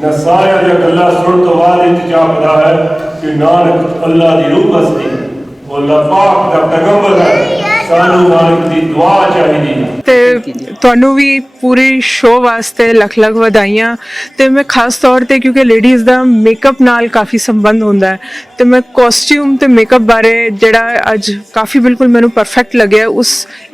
ਨਾ ਸਾਰਿਆਂ ਦੀਆਂ ਗੱਲਾਂ ਸੁਣ ਤੋਂ ਬਾਅਦ ਇਹ ਜਾਪਦਾ ਹੈ ਕਿ ਨਾਨਕ ਅੱਲਾ ਦੀ ਰੂਹ ਵਸਦੀ ਹੈ, ਉਹ ਅੱਲਾ ਪਾਕ ਦਾ ਪੈਗੰਬਰ ਹੈ। ਸਾਨੂੰ ਨਾਨਕ ਦੀ ਦੁਆ ਚਾਹੀਦੀ ਹੈ। ਤੇ ਤੁਹਾਨੂੰ ਵੀ ਪੂਰੀ ਸ਼ੋਅ ਵਾਸਤੇ ਲੱਖ ਲੱਖ ਵਧਾਈਆਂ। ਤੇ ਮੈਂ ਖਾਸ ਤੌਰ ਤੇ ਕਿਉਂਕਿ ਲੇਡੀਜ਼ ਦਾ ਮੇਕਅਪ ਨਾਲ ਕਾਫੀ ਸੰਬੰਧ ਹੁੰਦਾ ਹੈ, ਤੇ ਮੈਂ ਕਾਸਟਿਊਮ ਤੇ ਮੇਕਅਪ ਬਾਰੇ ਜਿਹੜਾ ਅੱਜ ਕਾਫੀ ਬਿਲਕੁਲ ਮੈਨੂੰ ਪਰਫੈਕਟ ਲੱਗਿਆ। ਉਸ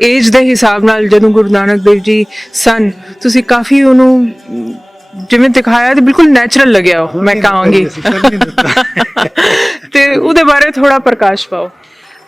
ਏਜ ਦੇ ਹਿਸਾਬ ਨਾਲ ਜਦੋਂ ਗੁਰੂ ਨਾਨਕ ਦੇਵ ਜੀ ਸਨ, ਤੁਸੀਂ ਕਾਫੀ ਉਹਨੂੰ ਜਿਵੇਂ ਦਿਖਾਇਆ ਤੇ ਬਿਲਕੁਲ ਨੈਚੁਰਲ ਲੱਗਿਆ ਉਹ, ਮੈਂ ਕਹਾਂਗੀ। ਤੇ ਉਹਦੇ ਬਾਰੇ ਥੋੜਾ ਪ੍ਰਕਾਸ਼ ਪਾਓ।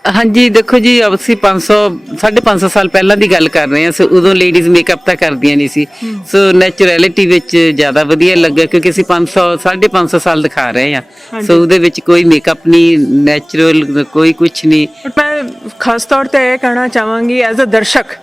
ਹਾਂਜੀ ਦੇਖੋ ਜੀ, ਅਸੀਂ 550 ਸਾਲ ਪਹਿਲਾਂ ਦੀ ਗੱਲ ਕਰ ਰਹੇ ਹਾਂ। ਸੋ ਉਦੋਂ ਲੇਡੀਜ਼ ਮੇਕਅਪ ਤਾਂ ਕਰਦੀਆਂ ਨਹੀਂ ਸੀ, ਸੋ ਨੈਚੁਰੈਲਿਟੀ ਵਿੱਚ ਜ਼ਿਆਦਾ ਵਧੀਆ ਲੱਗਾ, ਕਿਉਂਕਿ ਅਸੀਂ 550 ਸਾਲ ਦਿਖਾ ਰਹੇ ਹਾਂ। ਸੋ ਉਹਦੇ ਵਿੱਚ ਕੋਈ ਮੇਕਅਪ ਨਹੀਂ, ਨੈਚੁਰਲ ਕੋਈ ਕੁਛ ਨਹੀਂ। ਮੈਂ ਖਾਸ ਤੌਰ ਤੇ ਇਹ ਕਹਿਣਾ ਚਾਹਾਂਗੀ ਐਜ਼ ਅ ਦਰਸ਼ਕ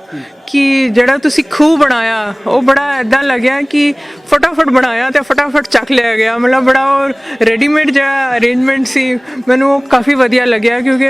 ਕਿ ਜਿਹੜਾ ਤੁਸੀਂ ਖੂਹ ਬਣਾਇਆ ਉਹ ਬੜਾ ਐਦਾਂ ਲੱਗਿਆ ਕਿ ਫਟਾਫਟ ਬਣਾਇਆ ਤੇ ਫਟਾਫਟ ਚੱਕ ਲਿਆ ਗਿਆ, ਮਤਲਬ ਬੜਾ ਉਹ ਰੈਡੀਮੇਡ ਜਿਹੜਾ ਅਰੇਂਜਮੈਂਟ ਸੀ, ਮੈਨੂੰ ਉਹ ਕਾਫੀ ਵਧੀਆ ਲੱਗਿਆ, ਕਿਉਂਕਿ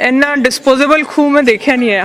ਇੰਨਾ ਡਿਸਪੋਜ਼ੇਬਲ ਖੂਹ ਮੈਂ ਦੇਖਿਆ ਨਹੀਂ ਆ।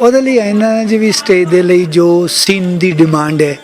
ਉਹਦੇ ਲਈ ਇਹਨਾਂ ਜੀ ਵੀ ਸਟੇਜ ਦੇ ਲਈ ਜੋ ਸੀਨ ਦੀ ਡਿਮਾਂਡ ਹੈ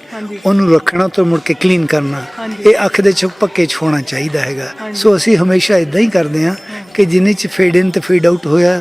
ਉਹਨੂੰ ਰੱਖਣਾ ਤੇ ਮੁੜ ਕੇ ਕਲੀਨ ਕਰਨਾ, ਇਹ ਅੱਖ ਦੇ ਪੱਕੇ 'ਚ ਹੋਣਾ ਚਾਹੀਦਾ ਹੈਗਾ। ਸੋ ਅਸੀਂ ਹਮੇਸ਼ਾ ਇਦਾਂ ਹੀ ਕਰਦੇ ਹਾਂ ਕਿ ਜਿੰਨੇ 'ਚ ਫੇਡ ਇਨ ਤੇ ਫੇਡ ਆਊਟ ਹੋਇਆ,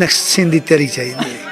ਨੈਕਸਟ ਸੀਨ ਦੀ ਤਿਆਰੀ ਚਾਹੀਦੀ ਹੈ।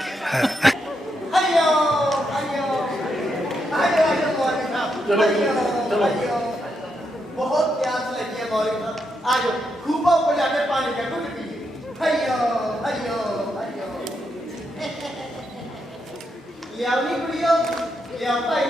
बहुत प्यास लगी है मौलवी साहब, आ जाओ खूबा ऊपर जाके पानी का घुट पीजिए। हरियो हरियो हरियो लियावनी कुड़ियो, लियाओ भाई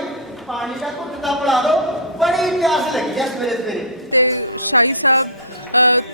पानी का घुट दा पिला दो, बड़ी प्यास लगी है सवेरे सवेरे। ਤੇ ਸ਼ਾਹੀ ਸਾਹਿਬ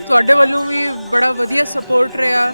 ਤੁਹਾਡੇ ਵੱਲੋਂ ਵੀ ਬੜਾ ਵਧੀਆ ਸਪੋਰਟ ਰਿਹਾ,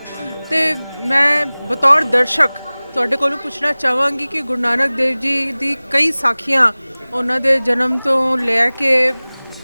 ਤੇ ਮੈਂ ਬਤੌਰ ਦਰਸ਼ਕ ਤੁਹਾਡੇ ਕੋਲੋਂ ਪੁੱਛਣਾ ਚਾਹਾਂਗੀ ਕਿ ਗੁਰੂ ਨਾਨਕ ਦੇਵ ਜੀ ਦੀ ਕਈ ਸਾਖੀਆਂ ਉਹਨਾਂ ਦੇ ਜਨਮ ਤੋਂ ਲੈ ਕੇ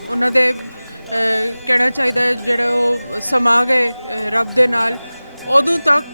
ਉਹਨਾਂ ਦੇ ਕਹਿਣਾ ਚਾਹੀਦਾ ਜਿਹੜਾ ਉਹ ਸਮਾ ਗਏ ਰੱਬ ਦੇ ਨਾਲ, ਉਦੋਂ ਤੱਕ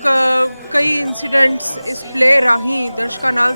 ਕਈ ਇਨਸੀਡੈਂਟਸ ਇਸ ਪਲੇ ਰਾਹੀਂ ਦਰਸ਼ਕਾਂ ਨਾਲ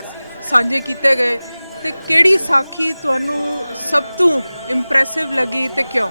ਸਾਂਝੇ ਕੀਤੇ ਗਏ, ਤੇ ਕਿਹੜੀ ਸਾਖੀ ਤੁਹਾਨੂੰ ਸਭ ਤੋਂ ਇੰਪ੍ਰੈਸਿਵ ਲੱਗੀ ਤੇ ਕਿਉਂ?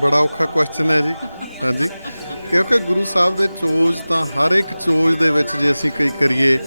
ਬੜਾ ਔਖਾ ਕੁਐਸਚਨ ਹੈ ਜੀ। ਹਾਂਜੀ, ਕਿਉਂਕਿ ਗੁਰੂ ਸਾਹਿਬ ਦੇ ਚੋਜ ਤਾਂ ਹਰ ਇੱਕ ਚੋਜ ਦੇ ਵਿੱਚ ਜੇ ਅਸੀਂ ਕਈ ਕਰੀਏ,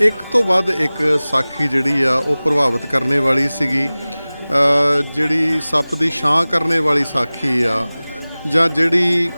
ਇੱਕ ਤੋਂ ਵੱਧ ਇੱਕ ਸਾਖੀ ਜਿਹੜੀ ਆ ਉਹ ਪ੍ਰਭਾਵਿਤ ਕਰਨੇ ਵਾਲੀ ਸੀਗੀ। ਜਿਹੜੀ ਸੱਪ ਦੀ ਛਾਂ ਕਰਨੇ ਵਾਲੀ ਸਾਖੀ ਆ, ਜਾਂ ਜਿਹੜੀ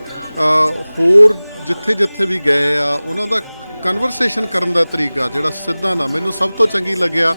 ਹੋਰ ਜਿੱਥੇ ਜਿੱਥੇ ਵੀ ਗਏ ਆ ਉਹਨਾਂ ਦਾ ਕਨਵਰਸੇਸ਼ਨ ਕਰਨ ਦਾ ਤਰੀਕਾ ਜਿਹੜਾ ਸਿੱਧਾ ਨਾ, ਮੈਨੂੰ ਸਭ ਤੋਂ ਚੰਗੀ ਲੱਗਿਆ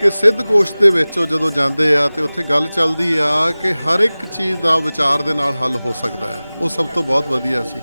ਕਿ ਸਿੱਧ ਗੋਸ਼ਟ ਦੇ ਵਿੱਚ ਉਹ ਜਦੋਂ ਜਾਂਦੇ ਆ ਤੇ ਉੱਥੇ ਗੱਲ ਚੱਲਦੀ ਆ ਕਿ ਹਰ ਇੱਕ ਚੀਜ਼ ਦਾ ਵਿਚਾਰ ਦੇ ਨਾਲ ਹੱਲ ਹੋ ਸਕਦਾ ਹੈ। ਉਹ ਸਭ ਤੋਂ ਬਹੁਤ ਵਧੀਆ ਸੀ।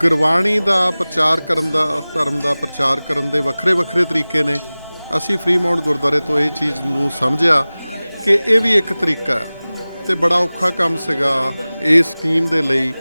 ਗੁਰਬਾਣੀ ਦਾ ਪ੍ਰਚਾਰ ਕਰਨ ਦਾ, ਧਰਮ ਦਾ ਪ੍ਰਚਾਰ ਕਰਨ ਦੇ ਵੱਖਰੇ ਵੱਖਰੇ ਤਰੀਕੇ ਨੇ। ਅਸੀਂ ਫਰੀਮਾਉਂਟ ਗੁਰਦੁਆਰੇ ਤੋਂ ਇਹ ਚੀਜ਼ ਨੂੰ ਸਮਝਿਆ ਕਿ ਇਹ ਵੀ ਇੱਕ ਤਰੀਕਾ ਹੈ, ਤੇ ਬੜਾ ਔਖਾ ਕੰਮ ਸੀਗਾ ਇਸ ਟੀਮ ਦੇ ਲਈ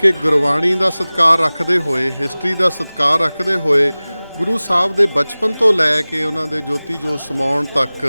ਕਿ ਗੁਰਬਾਣੀ ਦਾ ਸਤਿਕਾਰ ਰੱਖਦੇ ਹੋਏ, ਹਿਸਟਰੀ ਦਾ ਸਤਿਕਾਰ ਰੱਖਦੇ ਹੋਏ, ਗੁਰੂ ਸਾਹਿਬ ਦੇ ਬਚਪਨ ਤੋਂ ਲੈ ਕੇ ਉਹਨਾਂ ਦੇ ਜੋਤੀ ਜੋਤ ਸਮਾਉਣ ਤੱਕ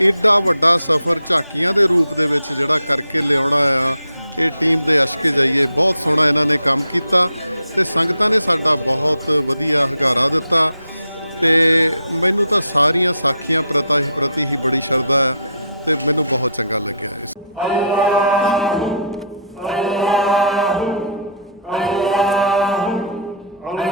ਏਡਾ ਵੱਡਾ ਸਫ਼ਰ ਝਾਕੀਆਂ ਦੇ ਰੂਪ ਦੇ ਵਿੱਚ ਜਿਹੜਾ ਕਰਕੇ ਲਿਆਉਣਾ ਆ, ਇਹ ਟੀਮ ਦੇ ਅਸ਼ਕੇ ਜਾਈਏ। ਬਹੁਤ ਸੋਹਣਾ ਇਹਨਾਂ ਨੇ ਕੰਮ ਕੀਤਾ ਤੇ ਸੰਗਤਾਂ ਨੇ ਸਾਡਾ ਬਹੁਤ ਵਧੀਆ ਹੰਗਾਰਾ ਦਿੱਤਾ, ਤੇ ਮੈਨੂੰ ਤਾਂ ਸਾਰੀਆਂ ਸਾਖੀਆਂ ਪ੍ਰਤੀ ਹੀ ਬੜੀ ਸ਼ਰਧਾ ਹੈ, ਤੇ ਮੈਨੂੰ ਬਹੁਤ ਚੰਗਾ ਲੱਗਿਆ ਇਸ।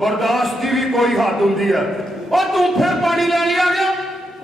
बर्दाश्त की भी कोई हद होती है। और तू फिर पानी ले लिया गया?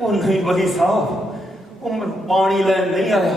ਉਹ ਨਹੀਂ ਵਲੀ ਸਾਹਿਬ, ਉਹ ਮੈਂ ਪਾਣੀ ਲੈਣ ਨਹੀਂ ਆਇਆ,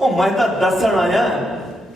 ਉਹ ਮੈਂ ਤਾਂ ਦੱਸਣ ਆਇਆ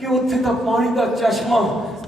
ਕਿ ਉੱਥੇ ਤਾਂ ਪਾਣੀ ਦਾ ਚਸ਼ਮਾ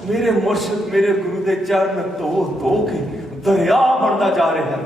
ਮੇਰੇ ਮੁਰਸ਼ਿਦ ਮੇਰੇ ਗੁਰੂ ਦੇ ਚਰਨ ਧੋ ਧੋ ਕੇ ਦਰਿਆ ਬਣਦਾ ਜਾ ਰਿਹਾ ਹੈ।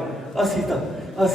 ਅਸੀਂ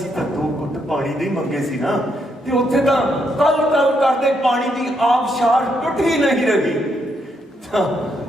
ਤਾਂ 2 ਘੁੱਟ ਪਾਣੀ ਦੇ ਮੰਗੇ ਸੀ ਨਾ, ਤੇ ਉੱਥੇ ਤਾਂ ਕੱਲ ਕਰਦੇ ਪਾਣੀ ਦੀ ਆਬਸ਼ਾਰ ਟੁੱਟ ਹੀ ਨਹੀਂ ਰਹੀ।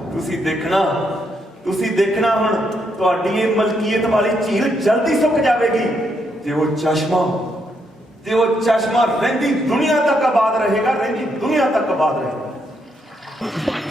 ਤੁਸੀਂ ਦੇਖਣਾ ਹੁਣ ਤੁਹਾਡੀ ਇਹ ਮਲਕੀਅਤ ਵਾਲੀ ਝੀਲ ਜਲਦੀ ਸੁੱਕ ਜਾਵੇਗੀ, ਤੇ ਉਹ ਚਸ਼ਮਾ ਰਹਿੰਦੀ ਦੁਨੀਆ ਤੱਕ ਆਬਾਦ ਰਹੇਗਾ, ਰਹਿੰਦੀ ਦੁਨੀਆ ਤੱਕ ਆਬਾਦ ਰਹੇਗਾ।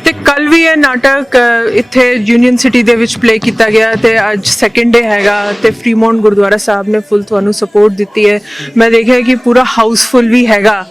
ਤੇ ਕੱਲ ਵੀ ਇਹ ਨਾਟਕ ਇੱਥੇ ਯੂਨੀਅਨ ਸਿਟੀ ਦੇ ਵਿੱਚ ਪਲੇ ਕੀਤਾ ਗਿਆ, ਤੇ ਅੱਜ ਸੈਕੰਡ ਡੇ ਹੈਗਾ, ਤੇ ਫਰੀਮਾਉਂਟ ਗੁਰਦੁਆਰਾ ਸਾਹਿਬ ਨੇ ਫੁੱਲ ਤੁਹਾਨੂੰ ਸਪੋਰਟ ਦਿੱਤੀ ਹੈ। ਮੈਂ ਦੇਖਿਆ ਕਿ ਪੂਰਾ ਹਾਊਸਫੁੱਲ ਵੀ ਹੈਗਾ,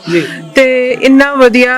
ਤੇ ਇੰਨਾ ਵਧੀਆ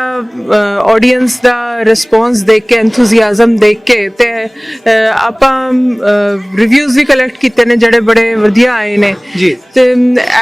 ਆਡੀਅנס ਦਾ ਰਿਸਪੌਂਸ ਦੇਖ ਕੇ, ਐਂਥੂਸੀਆਜ਼ਮ ਦੇਖ ਕੇ, ਤੇ ਆਪਾਂ ਰਿਵਿਊਜ਼ ਵੀ ਕਲੈਕਟ ਕੀਤੇ ਨੇ ਜਿਹੜੇ ਬੜੇ ਵਧੀਆ ਆਏ ਨੇ ਜੀ। ਤੇ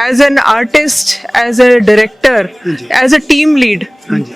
as an artist, as a director, as a team lead,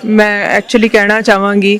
ਮੈਂ ਐਕਚੁਅਲੀ ਕਹਿਣਾ ਚਾਹਾਂਗੀ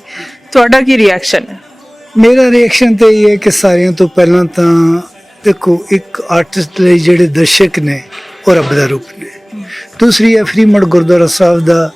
ਤੁਹਾਡਾ ਕੀ ਰਿਐਕਸ਼ਨ ਹੈ? ਮੇਰਾ ਰਿਐਕਸ਼ਨ ਤਾਂ ਇਹ ਹੈ ਕਿ ਸਾਰਿਆਂ ਤੋਂ ਪਹਿਲਾਂ ਤਾਂ ਦੇਖੋ, ਇੱਕ ਆਰਟਿਸਟ ਲਈ ਜਿਹੜੇ ਦਰਸ਼ਕ ਨੇ ਉਹ ਰੱਬ ਦਾ ਰੂਪ ਨੇ। ਦੂਸਰੀ ਹੈ ਫਰੀਮਾਉਂਟ ਗੁਰਦੁਆਰਾ ਸਾਹਿਬ ਦਾ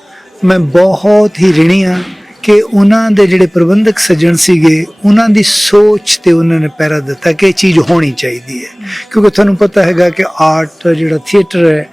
ਮੈਂ ਬਹੁਤ ਹੀ ਰਿਣੀ ਹਾਂ ਕਿ ਉਹਨਾਂ ਦੇ ਜਿਹੜੇ ਪ੍ਰਬੰਧਕ ਸੱਜਣ ਸੀਗੇ, ਉਹਨਾਂ ਦੀ ਸੋਚ ਤੇ ਉਹਨਾਂ ਨੇ ਪਹਿਰਾ ਦਿੱਤਾ ਕਿ ਇਹ ਚੀਜ਼ ਹੋਣੀ ਚਾਹੀਦੀ ਹੈ। ਕਿਉਂਕਿ ਤੁਹਾਨੂੰ ਪਤਾ ਹੈਗਾ ਕਿ ਆਰਟ ਜਿਹੜਾ ਥੀਏਟਰ ਹੈ,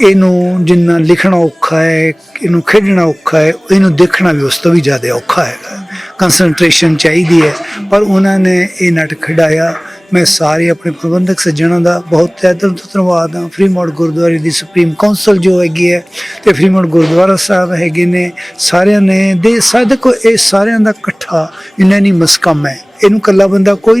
ਇਹਨੂੰ ਜਿੰਨਾ ਲਿਖਣਾ ਔਖਾ ਹੈ, ਇਹਨੂੰ ਖੇਡਣਾ ਔਖਾ ਹੈ, ਇਹਨੂੰ ਦੇਖਣਾ ਵੀ ਉਸ ਤੋਂ ਵੀ ਜ਼ਿਆਦਾ ਔਖਾ ਹੈਗਾ। ਕੰਸਨਟ੍ਰੇਸ਼ਨ ਚਾਹੀਦੀ ਹੈ, ਪਰ ਉਹਨਾਂ ਨੇ ਇਹ ਨਾਟਕ ਖਿਡਾਇਆ। ਮੈਂ ਸਾਰੇ ਆਪਣੇ ਪ੍ਰਬੰਧਕ ਸੱਜਣਾਂ ਦਾ ਬਹੁਤ ਤਹਿ ਦਿਲ ਤੋਂ ਧੰਨਵਾਦ ਹਾਂ। ਫਰੀਮੌਂਟ ਗੁਰਦੁਆਰੇ ਦੀ ਸੁਪਰੀਮ ਕੌਂਸਲ ਜੋ ਹੈਗੀ ਹੈ ਤੇ ਫਰੀਮੌਂਟ ਗੁਰਦੁਆਰਾ ਸਾਹਿਬ ਹੈਗੇ ਨੇ, ਸਾਰਿਆਂ ਨੇ ਦੇ ਦੇਖੋ ਇਹ ਸਾਰਿਆਂ ਦਾ ਇਕੱਠਾ ਇੰਨਾ ਨਹੀਂ ਮਸਕਮ ਹੈ। ਇਹਨੂੰ ਇਕੱਲਾ ਬੰਦਾ ਕੋਈ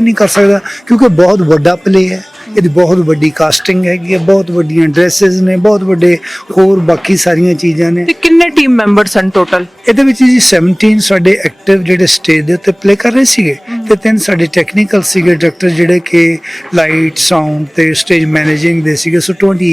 ਨਹੀਂ ਕਰ ਸਕਦਾ, ਕਿਉਂਕਿ ਬਹੁਤ ਵੱਡਾ ਪਲੇ ਹੈ। ਇਹਦੀ ਬਹੁਤ ਵੱਡੀ ਕਾਸਟਿੰਗ ਹੈਗੀ ਹੈ, ਬਹੁਤ ਵੱਡੀਆਂ ਡਰੈਸਸ ਨੇ, ਬਹੁਤ ਵੱਡੇ ਹੋਰ ਬਾਕੀ ਸਾਰੀਆਂ ਚੀਜ਼ਾਂ ਨੇ। ਤੇ ਕਿੰਨੇ ਟੀਮ ਮੈਂਬਰ ਸਨ ਟੋਟਲ? ਇਹਦੇ ਵਿੱਚ ਜੀ 17 ਸਾਡੇ ਐਕਟਿਵ ਜਿਹੜੇ ਸਟੇਜ ਦੇ ਉੱਤੇ ਪਲੇ ਕਰ ਰਹੇ ਸੀਗੇ ਤੇ 3 ਸਾਡੇ ਟੈਕਨੀਕਲ ਸੀਗੇ ਡਾਇਰੈਕਟਰ ਜਿਹੜੇ ਕਿ ਲਾਈਟ ਸਾਊਂਡ ਤੇ ਸਟੇਜ ਮੈਨੇਜਿੰਗ ਦੇ ਸੀਗੇ। ਸੋ 20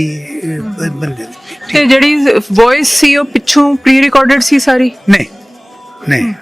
ਬੰਦੇ। ਤੇ ਜਿਹੜੀ ਵੌਇਸ ਸੀ ਉਹ ਪਿੱਛੋਂ ਪ੍ਰੀ ਰਿਕਾਰਡਡ ਸੀ ਸਾਰੀ? ਨਹੀਂ,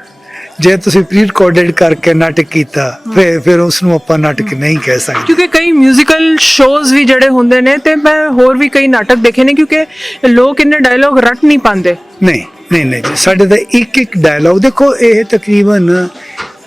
ਜੇ ਤੁਸੀਂ ਪ੍ਰੀ ਰਿਕਾਰਡਡ ਕਰਕੇ ਨਾਟਕ ਕੀਤਾ ਫਿਰ ਉਸ ਨੂੰ ਆਪਾਂ ਨਾਟਕ ਨਹੀਂ ਕਹਿ ਸਕਦੇ, ਕਿਉਂਕਿ ਕਈ ਮਿਊਜ਼ੀਕਲ ਸ਼ੋਜ਼ ਵੀ ਜਿਹੜੇ ਹੁੰਦੇ ਨੇ ਤੇ ਮੈਂ ਹੋਰ ਵੀ ਕਈ ਨਾਟਕ ਦੇਖੇ ਨੇ, ਕਿਉਂਕਿ ਲੋਕ ਇੰਨੇ ਡਾਇਲੌਗ ਰੱਟ ਨਹੀਂ ਪਾਉਂਦੇ। ਨਹੀਂ ਜੀ, ਸਾਡੇ ਦਾ ਇੱਕ ਡਾਇਲੌਗ ਦੇਖੋ, ਇਹ ਤਕਰੀਬਨ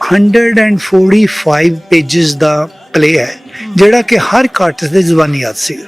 145 ਪੇजेस ਦਾ ਪਲੇ ਹੈ ਜਿਹੜਾ ਕਿ ਹਰ ਆਰਟਿਸਟ ਦੇ ਜ਼ੁਬਾਨੀ ਯਾਦ ਸੀਗਾ,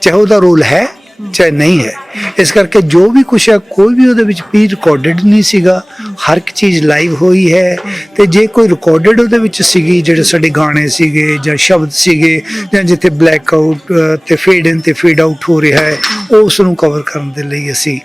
ਚਾਹੇ ਉਹਦਾ ਰੋਲ ਹੈ ਚਾਹੇ ਨਹੀਂ ਹੈ। ਇਸ ਕਰਕੇ ਜੋ ਵੀ ਕੁਛ ਹੈ ਕੋਈ ਵੀ ਉਹਦੇ ਵਿੱਚ ਪ੍ਰੀ ਰਿਕਾਰਡਡ ਨਹੀਂ ਸੀਗਾ, ਹਰ ਇੱਕ ਚੀਜ਼ ਲਾਈਵ ਹੋਈ ਹੈ। ਤੇ ਜੇ ਕੋਈ ਰਿਕਾਰਡਡ ਉਹਦੇ ਵਿੱਚ ਸੀਗੀ, ਜਿਹੜੇ ਸਾਡੇ ਗਾਣੇ ਸੀਗੇ ਜਾਂ ਸ਼ਬਦ ਸੀਗੇ ਜਾਂ ਜਿੱਥੇ ਬਲੈਕ ਆਊਟ ਤੇ ਫੇਡ ਇਨ ਤੇ ਫੇਡ ਆਊਟ ਹੋ ਰਿਹਾ ਹੈ, ਉਸ ਨੂੰ ਕਵਰ ਕਰਨ ਦੇ ਲਈ ਅਸੀਂ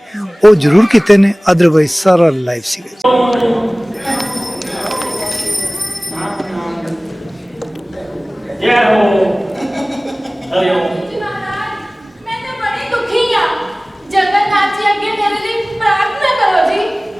ਉਹ ਜ਼ਰੂਰ ਕੀਤੇ ਨੇ, ਅਦਰਵਾਈਜ਼ ਸਾਰਾ ਲਾਈਵ ਸੀਗਾ।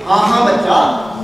हाँ बच्चा,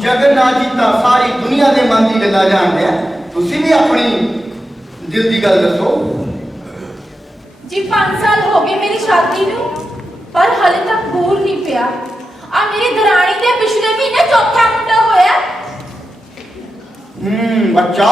जगन्नाथ जी तो सारी दुनिया के मन की गल्लां जानते हैं, तुसी भी अपनी दिल की गल दसो जी। 5 साल हो गए मेरी शादी नूं, पर हाले तक भूल नहीं पिया। आ मेरी दरानी दे पिछले महीने चौथा मुंडा होया। बच्चा,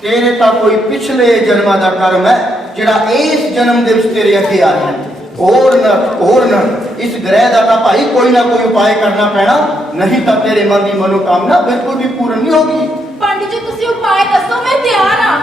तेरे तो कोई पिछले जन्म का कर्म है जिहड़ा इस जन्म दे विच तेरे अगे आ रहा है। और न इस ग्रह का तो भाई कोई ना कोई उपाय करना पैना, नहीं तो तेरे मन की मनोकामना बिल्कुल भी पूर्ण नहीं होगी। पंडित जी तुसी उपाय दसो, मैं तैयार हां।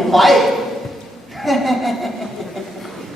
उपाय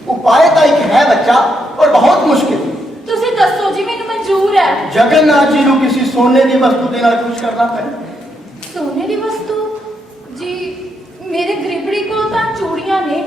उपाय तो एक है बच्चा, और बहुत मुश्किल। तुसी दसो जी, मैनूं मंजूर है। जगन्नाथ जी को किसी सोने की वस्तु के नाल खुश करना पैना। सोने की वस्तु जी, मेरे गरीबड़ी को तो चूड़ियां ने,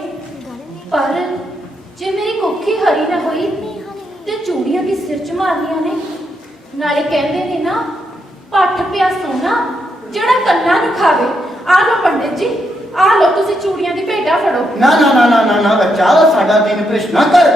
पर जे मेरी कुखी हरी ना होई ते चूड़ियां भी सिर च मारनियां ने। नाले कहंदे ने ना, पट्ठ पिया सोना जेड़ा कन्ना नहीं खावे। आ लो पंडित जी, आ लो तुसी चूड़ियां दी भेटा फड़ो। ना बच्चा, साडा दिन भ्रष्ट ना कर।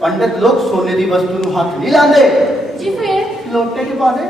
पंडित लोग सोने की वस्तु नूं हथ नहीं लांदे जी, फिर लोटे च पा दे।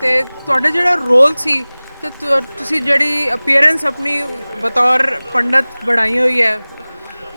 ਤੇ ਤੁਹਾਡਾ ਜਿਹੜਾ ਰੋਲ ਸੀ ਤੇ ਤੁਸੀਂ ਜਿਹੜੀ ਅਪੀਅਰੈਂਸ ਆਪਣੀ ਬਤੌਰ ਪੰਡਤ ਬਣਾਈ ਹੋਈ ਹੈ,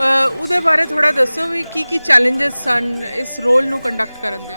ਉਹਦੇ ਬਾਰੇ ਥੋੜਾ ਦੱਸੋ ਵੀ ਕੀ ਚੈਲੰਜਸ ਸਨ ਇਸ ਰੋਲ ਨੂੰ ਕੰਡਕਟ ਕਰਨ ਦੇ?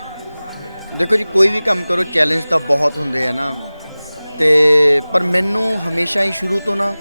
ਦੇਖੋ ਜੀ, ਕੋਈ ਵੀ ਕੰਮ ਕਰੋ ਚੈਲੰਜ ਤਾਂ ਬਹੁਤ ਹੁੰਦੇ ਆ ਨਾ, ਤੇ ਪਰ ਮੈਨੂੰ ਹਮੇਸ਼ਾ ਹੀ ਸ਼ੁਰੂ ਤੋਂ ਨਾ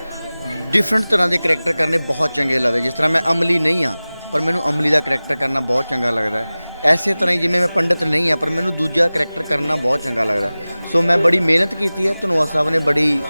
ਡਿਫਰੈਂਟ ਤਰ੍ਹਾਂ ਦੇ ਕਰੈਕਟਰ ਕਰਨੇ ਬਹੁਤ ਚੰਗੇ ਲੱਗਦੇ। ਜਿਸ ਤਰ੍ਹਾਂ ਮੈਂ ਅਮਲੀ ਨਹੀਂ ਆ, ਪਰ ਮੈਨੂੰ ਅਮਲੀ ਦਾ ਕਰੈਕਟਰ ਕਰਨਾ ਬਹੁਤ ਚੰਗਾ ਲੱਗਦਾ ਹੈ। ਐਸੇ ਤਰ੍ਹਾਂ ਹੀ ਜਿਵੇਂ ਮੈਂ ਪੰਡਤ ਨਹੀਂ ਆ, ਪਰ ਮੈਨੂੰ ਦੂਜਾ ਕਰੈਕਟਰ ਕਰਨਾ ਬਹੁਤ ਚੰਗਾ ਲੱਗਦਾ। ਸੋ ਮੈਂ ਬੜੀ ਮਿਹਨਤ ਕੀਤੀ ਹੈ। ਧਨੋਆ ਸਾਹਿਬ ਨੇ ਬੜੀ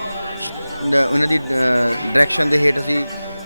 ਉਹਨਾਂ ਦੀ ਡਾਇਰੈਕਸ਼ਨ ਦੇ ਹੇਠ ਅਸੀਂ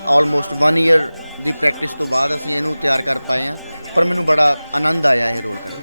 ਆਲਮੋਸਟ 1 ਈਅਰ ਦੀ ਪ੍ਰੈਕਟਿਸ ਤੋਂ ਬਾਅਦ ਅਸੀਂ ਇਹਨੂੰ ਤਿਆਰ ਕਰ ਪਾਏ ਹਾਂ, ਪਰ ਮੈਨੂੰ ਬੜਾ ਆਨੰਦ ਆਇਆ ਇਹ ਰੋਲ ਕਰਨ।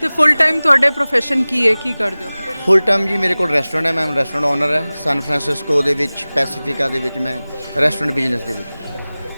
ਤੇ ਫੁੱਲ ਟਾਈਮ ਤੁਹਾਡੇ ਪ੍ਰੋਫੈਸ਼ਨ ਕੀ ਹੈ, ਕੀ ਕਰਦੇ ਹੋ? ਫੁੱਲ ਟਾਈਮ ਜੀ ਮੇਰੇ ਕੋਲ ਰੈਸਟੋਰੈਂਟ ਹੈ, ਮੈਂ ਰੈਸਟੋਰੈਂਟ ਓਨਰ ਹੈ ਸਨ ਫਰਾਂਸਿਸਕੋ ਦੇ ਵਿੱਚ, ਪੈਸੀਫਿਕਾ ਦੇ ਵਿੱਚ। ਮੈਂ ਰੈਸਟੋਰੈਂਟ ਬਿਜ਼ਨਸ ਦੇ ਵਿੱਚ।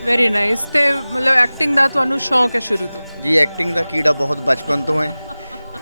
Very nice. ਤੇ ਮਤਲਬ ਐਕਟਿੰਗ ਦਾ ਤੁਹਾਨੂੰ ਸ਼ੌਂਕ ਹੈ ਸ਼ੁਰੂ ਤੋਂ? ਜੀ, ਐਕਟਿੰਗ ਦਾ ਕੀੜਾ ਬਹੁਤ ਬਚਪਨ ਤੋਂ ਹੈ,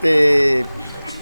ਤੇ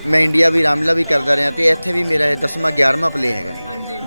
ਮੈਂ ਇੰਡੀਆ ਵੀ ਰਾਮਲੀਲਾ ਵੀ ਕਰਦਾ ਰਿਹਾ, ਤੇ ਇੱਥੇ ਵੀ ਮੇਰਾ ਇਹ 10ਵਾਂ 11ਵਾਂ ਪਲੇ ਹੈਗਾ।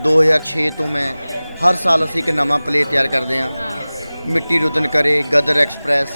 2006 ਤੋਂ ਮੈਂ ਹਰ ਸਾਲ ਅਸੀਂ ਇੱਕ ਨਵਾਂ ਪਲੇ ਤਿਆਰ ਕਰਦੇ ਹਾਂ। ਮਿੱਟੀ ਰੁਦਨ ਕਰੇ, ਗਦਰ ਐਕਸਪ੍ਰੈਸ,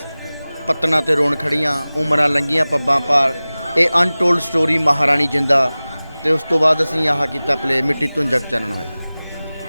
ਪਤਨਾ ਤੇ ਰੋਣ ਖੜੀਆਂ, ਉਮਰਾਂ ਲੰਘੀਆਂ ਪੱਬਾਂ ਪਾਰ, ਇਹ ਅਨਟੋਲਡ ਸਟੋਰੀ ਮਹਾਰਾਣੀ ਜਿੰਦਾ, ਤੇ ਉਸ ਤੋਂ ਬਾਅਦ ਅਸੀਂ ਆਹ ਕੀਤਾ ਪਲੇ ਮਿੱਟੀ ਤੋਂ ਜਗ ਚਾਨਣ ਹੋਇਆ।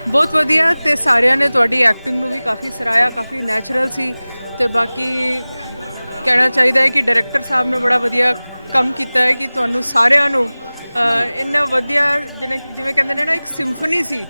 ਬਹੁਤ ਵਧੀਆ। ਤੇ ਸਾਰਿਆਂ ਨੇ ਤੁਹਾਡੀ ਐਕਟਿੰਗ ਨੂੰ ਵੀ ਕਾਫੀ ਸਰਾਇਆ, ਕਾਫੀ ਨੈਚੁਰਲ ਸੀ। ਤੇ ਬਾਕੀ ਕਹਿਣਾ ਚਾਹੀਦਾ ਹੈ ਕਿ ਡਾਇਰੈਕਟਰ ਸਾਹਿਬ ਨੇ ਬੜਾ ਵਧੀਆ ਕੰਮ ਕੀਤਾ ਹੈ ਕਿ ਤੁਹਾਨੂੰ ਸਾਰਿਆਂ ਨੂੰ ਇੰਨਾ ਵਧੀਆ, ਜਿਵੇਂ ਕਹਿੰਦੇ ਨੇ ਨਾ, ਇੱਕ ਸਿੰਫਨੀ ਸੀ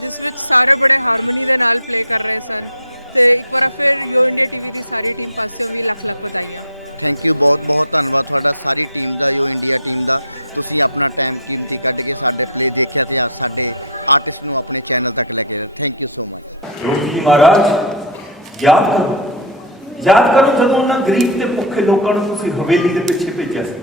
ਜਿਸ ਵਿੱਚ ਸਾਰੇ ਬੜੇ ਹਾਰਮੋਨੀ ਦੇ ਨਾਲ ਪਲੇ ਕਰ ਰਹੇ ਸਨ। ਤੇ ਇੱਕ ਵਾਰ ਫਿਰ ਯੋ ਇੰਡੀਆ ਟੀਵੀ ਦੀ ਸਾਰੀ ਟੀਮ ਪਾਸਿਓਂ ਵੀ ਲੱਖ ਲੱਖ ਵਧਾਈਆਂ। ਥੈਂਕ ਯੂ, ਬਹੁਤ ਬਹੁਤ ਧੰਨਵਾਦ ਤੁਹਾਡਾ ਸਾਰੀ ਟੀਮ ਦਾ, ਯੋ ਇੰਡੀਆ ਟੀਮ ਦਾ। ਤੁਸੀਂ ਆਪਣਾ ਟਾਈਮ ਕੀਮਤੀ ਕੱਢ ਕੇ ਸਾਡੇ ਪਲੇ ਦੇਖਿਆ ਤੇ ਸਾਡੇ ਆਰਟਿਸਟ ਨੂੰ ਆਪਣੇ ਚੈਨਲ ਤੱਕ ਲੈ ਕੇ ਆਏ। Thank you so much. ਜੋਗੀ ਮਹਾਰਾਜ, ਯਾਦ ਕਰੋ ਯਾਦ ਕਰੋ ਜਦੋਂ ਉਹਨਾਂ ਗਰੀਬ ਤੇ ਭੁੱਖੇ ਲੋਕਾਂ ਨੂੰ ਤੁਸੀਂ ਹਵੇਲੀ ਦੇ ਪਿੱਛੇ ਭੇਜਿਆ ਸੀ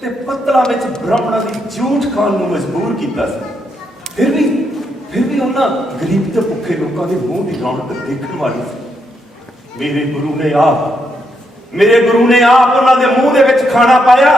ਤੇ ਪੱਤਲਾਂ ਵਿੱਚ ਬ੍ਰਾਹਮਣਾਂ ਦੀ ਝੂਠ ਖਾਣ ਨੂੰ ਮਜਬੂਰ ਕੀਤਾ ਸੀ। ਫਿਰ ਵੀ ਉਹਨਾਂ ਗਰੀਬ ਤੇ ਭੁੱਖੇ ਲੋਕਾਂ ਦੇ ਮੂੰਹ ਦੀ ਰੌਣਕ ਦੇਖਣ ਵਾਲੀ ਸੀ। ਮੇਰੇ ਗੁਰੂ ਨੇ ਆਪ ਉਹਨਾਂ ਦੇ ਮੂੰਹ ਦੇ ਵਿੱਚ ਖਾਣਾ ਪਾਇਆ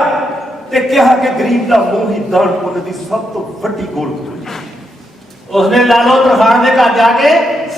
ਤੇ ਕਿਹਾ ਕਿ ਗਰੀਬ ਦਾ ਮੂੰਹ ਹੀ ਦਾਨ ਪੁੰਨ ਦੀ ਸਭ ਤੋਂ ਵੱਡੀ ਗੋਲ ਹੈ। ਉਸਨੇ ਲਾਲੋ ਤਰਖਾਨ ਦੇ ਘਰ ਜਾ ਕੇ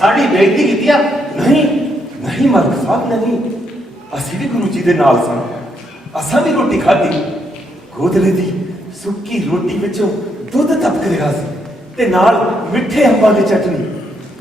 ਸਾਡੀ ਬੇਇੱਜ਼ਤੀ ਕੀਤੀ ਆ। ਨਹੀਂ ਮਲਕ ਸਾਹਿਬ, ਨਹੀਂ। ਅਸੀਂ ਵੀ ਗੁਰੂ ਜੀ ਦੇ ਨਾਲ ਸਾਂ, ਅਸਾਂ ਵੀ ਰੋਟੀ ਖਾਧੀ। ਗੋਦਲੇ ਦੀ ਸੁੱਕੀ ਰੋਟੀ ਵਿੱਚੋਂ ਦੁੱਧ ਟਪਕ ਰਿਹਾ ਸੀ ਤੇ ਨਾਲ ਮਿੱਠੇ ਅੰਬਾਂ ਦੀ ਚਟਨੀ,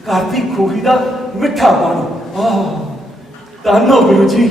ਘਰ ਦੀ ਖੋਹੀ ਦਾ ਮਿੱਠਾ ਪਾਣੀ। ਧੰਨੋ ਗੁਰੂ ਜੀ,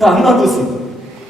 ਧੰਨੋ ਤੁਸੀਂ,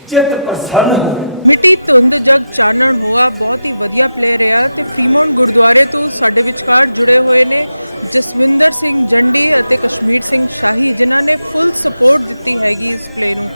ਚਿੱਤ ਪ੍ਰਸੰਨ ਹੋ। ਮਿੱਟੀ ਧੁੰਦ ਜਗ ਚਾਨਣ ਹੋਆ ਬਹੁਤ ਹੀ ਵਧੀਆ ਪਲੇ ਰਿਹਾ ਤੇ ਫਰੀਮੌਂਟ ਗੁਰਦੁਆਰੇ ਤੋਂ ਸਾਡੇ ਵਿਚਕਾਰ ਜੁੜੇ ਹੋਏ ਨੇ ਜਸਵਿੰਦਰ ਸਿੰਘ ਜੰਡੀ ਅਤੇ ਕਸ਼ਮੀਰ ਸਿੰਘ ਸ਼ਾਹੀ, ਜਿਨ੍ਹਾਂ ਨੇ ਫੁੱਲ ਸਪੋਰਟ ਦਿੱਤੀ ਹੈਗੀ ਇਸ ਪਲੇ ਨੂੰ।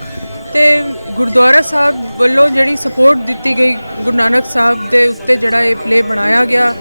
ਤੇ ਗੁਰਦੁਆਰਾ ਸਾਹਿਬ ਵੱਲੋਂ ਜਿਹੜੀ ਸਪੋਰਟ ਦਿੱਤੀ ਗਈ ਗੁਰੂ ਨਾਨਕ ਸਾਹਿਬ ਦੇ ਉੱਤੇ ਜਿਹੜਾ ਇਹ ਪਲੇ ਬਣਾਇਆ ਗਿਆ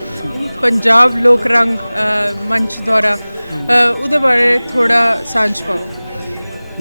ਪੰਜਾਬ ਲੋਕ ਰੰਗ ਮੰਚ ਦੁਆਰਾ, ਉਹਦੇ ਬਾਰੇ ਥੋੜਾ ਸਾਂਝ ਪਾਓ।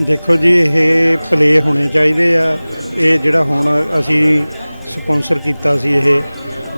ਦੇਖੋ ਜੀ, ਇਹ ਪਲੇ ਹੋਣੇ ਚਾਹੀਦੇ ਆ। ਇਹ ਜਿਹੜਾ ਹੁਣ ਅਸੀਂ ਸਪਾਂਸਰ ਕੀਤਾ ਸੀ ਇਹ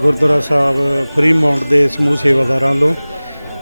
ਗੁਰਦੁਆਰਾ ਸਾਹਿਬ ਫਰੀਮੌਂਟ ਦੇ ਸਮੂਹ ਸੇਵਾਦਾਰਾਂ ਵੱਲੋਂ,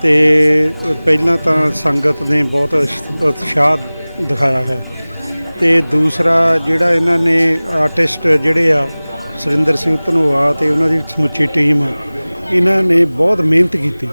ਤੇ ਪਹਿਲਾਂ ਤਾਂ ਸੰਗਤ ਨੇ ਬਹੁਤ ਉਤਸ਼ਾਹ ਦਿਖਾਇਆ ਹੈ ਤੇ ਦੂਸਰਾ ਜਿਹੜਾ ਇਹਨਾਂ ਨੇ ਆਰਟਿਸਟ ਜਿਹੜੇ ਆ ਸੁਰਿੰਦਰ ਸਿੰਘ ਧਨੋਆ ਤੇ ਉਹਨਾਂ ਦੀ ਸਮੁੱਚੀ ਟੀਮ, ਇਹਨਾਂ ਨੇ ਬਹੁਤ ਮਿਹਨਤ ਕੀਤੀ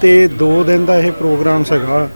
ਤੇ 2 ਦਿਨ ਦਾ ਇਹ ਪ੍ਰੋਗਰਾਮ ਸੀਗਾ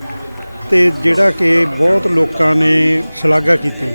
ਤੇ ਜਿਹੜਾ ਕਿ ਬਹੁਤ ਲੋਕਾਂ ਨੇ ਸ਼ਲਾਘਾ ਕੀਤੀ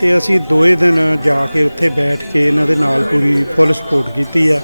ਤੇ ਅਸੀਂ 2 ਦਿਨ ਜਾ ਕੇ ਉੱਥੇ ਬੈਠ ਕੇ ਇਹਨਾਂ ਦੇ ਨਾਲ ਪੂਰੀ ਫੁੱਲ ਸਪੋਰਟ ਕੀਤੀ ਆ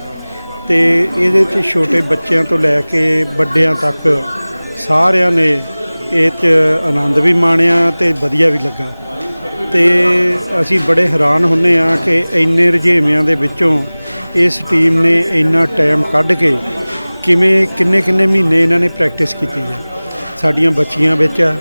ਤੇ ਇਹਦੇ 'ਚ ਛੋਟੇ ਬੱਚਿਆਂ ਤੋਂ ਲੈ ਕੇ ਵੱਡਿਆਂ ਤੱਕ ਸਾਰਿਆਂ ਨੇ ਇਹ 'ਚ ਆਨੰਦ ਵੀ ਮਾਣਿਆ ਤੇ ਵਧੀਆ ਵੀ ਲੱਗਾ। ਤੇ ਅਸੀਂ ਬੜੇ ਹੈਰਾਨ ਹੁੰਦੇ ਆ ਕਿ ਇੰਨੇ ਰੁਝੇਵਿਆਂ ਦੇ ਵਿੱਚੋਂ ਇਸ ਟੀਮ ਨੇ ਇੰਨਾ ਟਾਈਮ ਕੱਢ ਕੇ ਕਿਵੇਂ ਕਿੰਨੇ ਮਹੀਨੇ ਇਹਨਾਂ ਨੇ ਪ੍ਰੈਕਟਿਸ ਕੀਤੀ ਹੈ। ਸਾਡੀਆਂ ਬੱਚੀਆਂ ਵਿੱਚ ਆ,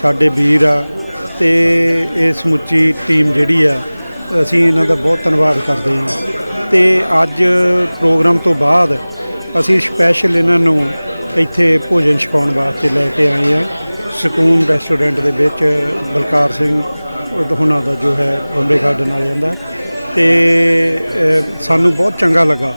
ਸਾਡੇ ਵੀਰ ਆ ਤੇ ਇਹ ਸਮੁੱਚੀ ਟੀਮ ਜਿਹੜੀ ਆ, ਅਸੀਂ ਇਹਨਾਂ ਦਾ ਬਹੁਤ ਧੰਨਵਾਦ ਕਰਦੇ ਹਾਂ। ਤੇ ਅੱਜ ਪ੍ਰੋਗਰਾਮ ਤੋਂ ਬਾਅਦ ਅਸੀਂ ਸਪੈਸ਼ਲ ਇਹਨਾਂ ਨੂੰ ਇੱਥੇ ਭੋਜਨ ਛਕਾਉਣ ਵਾਸਤੇ ਲੈ ਕੇ ਆਏ ਹਾਂ ਸਕੂਨ ਰੈਸਟੋਰੈਂਟ ਦੇ ਵਿੱਚ। ਬਲਕਾਰ ਸਿੰਘ ਉਹਨਾਂ ਦਾ ਜੋ ਹੈ ਬੰਬੇ ਗਾਰਡਨ ਵਾਲਿਆਂ ਦਾ, ਤੇ ਸਾਨੂੰ ਬਹੁਤ ਚੰਗਾ ਲੱਗਾ।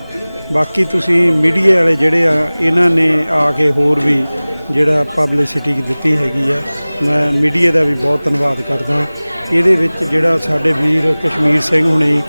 ਬਾਕੀ ਤੁਸੀਂ ਮੀਡੀਆ ਵਾਲੇ ਜਿਹੜੇ ਆ, ਇਹਨਾਂ ਨੇ ਆ ਕੇ ਹੋਰ ਵੀ ਜਿਹੜਾ ਪਬਲਿਸਿਟੀ ਦਿੱਤੀ ਹੈਗੀ ਆ, ਮੈਂ ਮੀਡੀਆ ਦਾ ਵੀ ਬਹੁਤ ਧੰਨਵਾਦ ਕਰਦਾ। ਇਹਦੇ ਵਿੱਚ ਜਿਹੜਾ ਸਾਡੇ ਵੀਰ ਕਸ਼ਮੀਰ ਸਿੰਘ ਹੁਣੀ,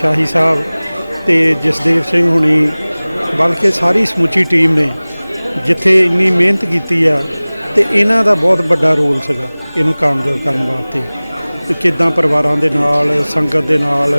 ਸ਼ਾਹੀ ਸਾਹਿਬ ਤੇ ਜਸਦੇਵ ਸਿੰਘ ਹੁਣੀ, ਬਲਕਿ ਸਾਰੀ ਸਮੁੱਚੀ ਟੀਮ ਨੇ ਜਿੱਥੇ ਇੰਨੀ ਮਿਹਨਤ ਕੀਤੀ ਆ ਤੇ ਇਹਨਾਂ ਦਾ ਬਹੁਤ ਵੱਡਾ ਰੋਲ ਸੀਗਾ ਇਹਨੂੰ ਕਾਮਯਾਬ ਕਰਨ ਵਾਸਤੇ। ਤੇ ਕਿੱਦਾਂ ਪਰਿਵਾਰਾਂ ਦੇ ਨਾਲ, ਸੰਗਤ ਦੇ ਨਾਲ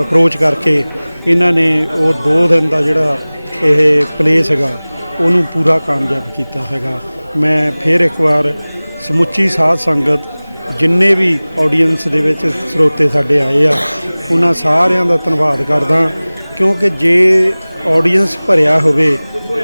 ਅਪਰੋਚ ਕਰਕੇ ਇਹਨਾਂ ਨੇ ਉਹ 2 ਦਿਨ ਦਾ ਜਿਹੜਾ ਇਹ ਪਲੇ ਸੀਗਾ ਉਹਨੂੰ ਪੂਰਾ ਕਾਮਯਾਬ ਕੀਤਾ ਹੈਗਾ। ਮੈਂ ਫਿਰ ਇੱਕ ਵਾਰ ਸਮੁੱਚੀ ਸਾਧ ਸੰਗਤ, ਜਿੰਨੇ ਵੀ ਆਡੀਅנס ਦੇ ਵਿੱਚ ਸਰੋਤੇ ਸਾਡੇ ਆਏ ਆ, ਉਹਨਾਂ ਸਾਰਿਆਂ ਦਾ ਧੰਨਵਾਦ ਕਰਦਾ, ਕਿਉਂਕਿ ਜੇ ਆਡੀਅנס ਭਰਿਆ ਹੋਵੇ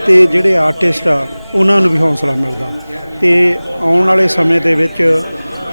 ਤੇ ਜਿਹੜੇ ਆਰਟਿਸਟ ਆ ਉਹਨਾਂ ਨੂੰ ਵੀ ਹੌਸਲਾ ਮਿਲਦਾ। ਤੇ ਆਉਣ ਵਾਲੇ ਸਮੇਂ ਦੇ ਵਿੱਚ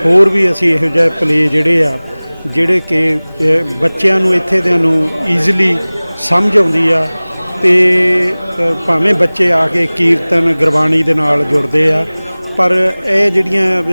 ਹੋਰ ਵੀ ਅਸੀਂ ਇਹੋ ਜਿਹੇ ਪਲੇ ਜਿਹੜੇ ਆ, ਜਿਹੜੇ ਕਿ ਬੱਚਿਆਂ ਨੂੰ ਇੱਥੇ ਦਿਆਂ ਨੂੰ ਈਜ਼ੀਲੀ ਸਮਝ ਆਉਂਦੀ ਆ ਤੇ ਭਾਵੇਂ ਬੱਚੇ ਆ ਕੇ ਕੀਰਤਨ ਗੁਰਬਾਣੀ ਦੇ ਨਾਲ ਜੁੜਦੇ ਆ, ਪਰ ਇਹ ਜਿਹੜੀਆਂ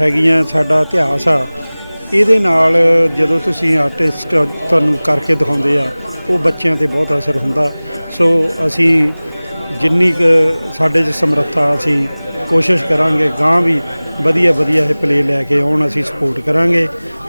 ਹੈਗੀਆਂ ਸਾਡਾ ਇਤਿਹਾਸ ਆ, ਇਹਦੇ ਨਾਲ ਜਦੋਂ ਤੁਸੀਂ ਆਰਟਿਸਟ ਤੁਹਾਨੂੰ ਕਰਕੇ ਦਿਖਾਉਂਦੇ ਆ, ਉਹ ਬੱਚਿਆਂ 'ਤੇ ਬਹੁਤ ਅਸਰ ਹੁੰਦਾ। ਸੋ ਅਸੀਂ ਜਿੰਨੀ ਕੁ ਸਾਡੇ 'ਚ ਸਮਰੱਥਾ, ਅਸੀਂ ਕੋਸ਼ਿਸ਼ ਕਰਾਂਗੇ ਗਾਂ ਵੀ ਵਧੀਆ ਇਹ ਪਲੇ ਲੈ ਕੇ ਆਉਣ। ਅਸੀਂ ਸਪੋਰਟ ਕਰਾਂਗੇ।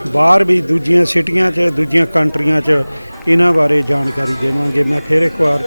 ਬਾਹਰ ਵੀ ਦੂਜੀਆਂ ਸਿਟੀਆਂ 'ਚ, ਦੂਜੀਆਂ ਕੰਟਰੀਆਂ 'ਚ ਇਹਨਾਂ ਬਾਰੇ ਜਾਣਕਾਰੀ ਦੇਵਾਂਗੇ। ਮੈਂ ਫਿਰ ਇੱਕ ਵਾਰ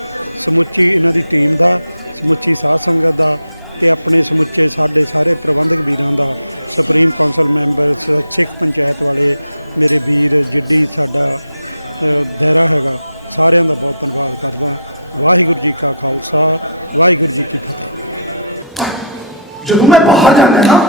ਸਮੁੱਚੀ ਇਹਨਾਂ ਦੀ ਟੀਮ ਦਾ, ਸਮੁੱਚੀ ਸਾਧ ਸੰਗਤ ਦਾ ਤੇ ਆਪਣੇ ਸਮੁੱਚੇ ਸਾਡੇ ਸਾਰੇ ਪ੍ਰਬੰਧਕ ਵੀਰਾਂ ਦਾ, ਸੁਪਰੀਮ ਕੌਂਸਲ ਮੈਂਬਰ, ਸਿੱਖ ਪੰਚਾਇਤ ਵਾਲੇ ਮੇਰੇ ਵੀਰ, ਜਿੱਡੀ ਸਾਡਾ ਦਾਇਰਾ ਹੈਗਾ, ਸਾਰਿਆਂ ਦਾ ਬਹੁਤ ਧੰਨਵਾਦ ਕਰਦਾ। ਵਾਹਿਗੁਰੂ ਜੀ ਕਾ ਖਾਲਸਾ, ਵਾਹਿਗੁਰੂ ਜੀ ਕੀ ਫਤਿਹ। ਜਦੋਂ ਮੈਂ ਬਾਹਰ ਜਾਂਦਾ ਨਾ,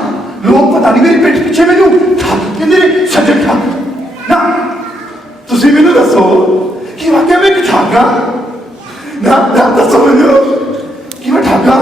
ਲੋਕ ਪਤਾ ਨਹੀਂ ਮੇਰੀ ਪਿੱਠ ਪਿੱਛੇ ਮੈਨੂੰ ਕਹਿੰਦੇ ਨੇ ਸੱਜਣ ਠੱਗ ਨਾ। ਤੁਸੀਂ ਮੈਨੂੰ ਦੱਸੋ ਕਿ ਵਾਕਿਆ ਮੈਂ ਇੱਕ ਠੱਗ ਆ? ਨਾ ਦੱਸੋ ਮੈਨੂੰ ਕਿ ਮੈਂ ਠੱਗ ਆ?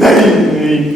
ਨਹੀਂ,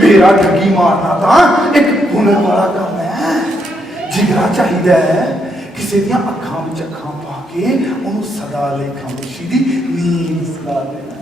ਮੇਰਾ ਠੱਗੀ ਮਾਰਨਾ ਤਾਂ ਇੱਕ ਹੁਨਰ ਵਾਲਾ ਕੰਮ ਹੈ। ਜਿਗਰਾ ਚਾਹੀਦਾ ਹੈ ਕਿਸੇ ਦੀਆਂ ਅੱਖਾਂ ਵਿੱਚ ਅੱਖਾਂ ਪਾ ਕੇ ਉਹਨੂੰ ਸਦਾ ਲਈ ਖਾਮੋਸ਼ੀ ਦੀ ਨੀਂਦ ਸੁਲਾ ਦੇਣਾ।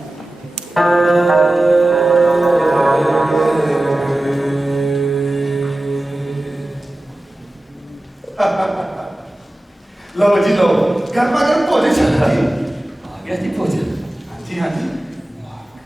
ਲਓ ਜੀ ਲਓ, ਗਰਮਾ ਗਰਮ ਭੋਜਨ ਛਕਾ ਜੀ। ਆ ਗਿਆ ਜੀ ਭੋਜਨ। ਹਾਂਜੀ ਹਾਂਜੀ,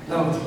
ਲਓ ਜੀ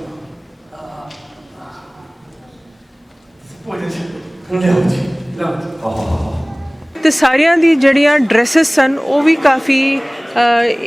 ਭੋਜਨ ਛਕੋ। ਲਿਆਓ ਜੀ, ਲਓ ਜੀ। ਤੇ ਸਾਰਿਆਂ ਦੀ ਜਿਹੜੀਆਂ ਡਰੈਸਸ ਸਨ ਉਹ ਵੀ ਕਾਫੀ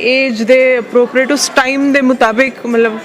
ਏਜ ਦੇ ਅਪਰੋਪਰੀਏਟ ਉਸ ਟਾਈਮ ਦੇ ਮੁਤਾਬਿਕ, ਮਤਲਬ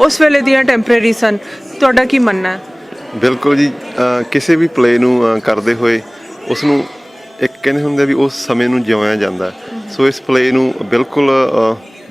ਉਸ ਵੇਲੇ ਦੀਆਂ ਟੈਂਪਰੇਰੀ ਸਨ। ਤੁਹਾਡਾ ਕੀ ਮੰਨਣਾ ਹੈ? ਬਿਲਕੁਲ ਜੀ, ਕਿਸੇ ਵੀ ਪਲੇ ਨੂੰ ਕਰਦੇ ਹੋਏ ਉਸ ਨੂੰ ਇੱਕ ਕਹਿੰਦੇ ਹੁੰਦੇ ਵੀ ਉਸ ਸਮੇਂ ਨੂੰ ਜਿਉਇਆ ਜਾਂਦਾ। ਸੋ ਇਸ ਪਲੇ ਨੂੰ ਬਿਲਕੁਲ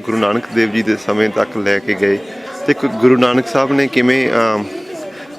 ਗੁਰੂ ਨਾਨਕ ਦੇਵ ਜੀ ਦੇ ਸਮੇਂ ਤੱਕ ਲੈ ਕੇ ਗਏ ਤੇ ਗੁਰੂ ਨਾਨਕ ਸਾਹਿਬ ਨੇ ਕਿਵੇਂ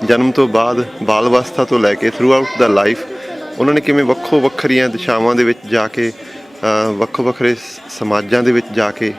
ਜਨਮ ਤੋਂ ਬਾਅਦ ਬਾਲ ਅਵਸਥਾ ਤੋਂ ਲੈ ਕੇ ਥਰੂ ਆਊਟ ਦਾ ਲਾਈਫ ਉਹਨਾਂ ਨੇ ਕਿਵੇਂ ਵੱਖੋ ਵੱਖਰੀਆਂ ਦਿਸ਼ਾਵਾਂ ਦੇ ਵਿੱਚ ਜਾ ਕੇ ਵੱਖੋ ਵੱਖਰੇ ਸਮਾਜਾਂ ਦੇ ਵਿੱਚ ਜਾ ਕੇ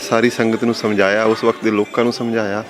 ਸਾਰੀ ਸੰਗਤ ਨੂੰ ਸਮਝਾਇਆ, ਉਸ ਵਕਤ ਦੇ ਲੋਕਾਂ ਨੂੰ ਸਮਝਾਇਆ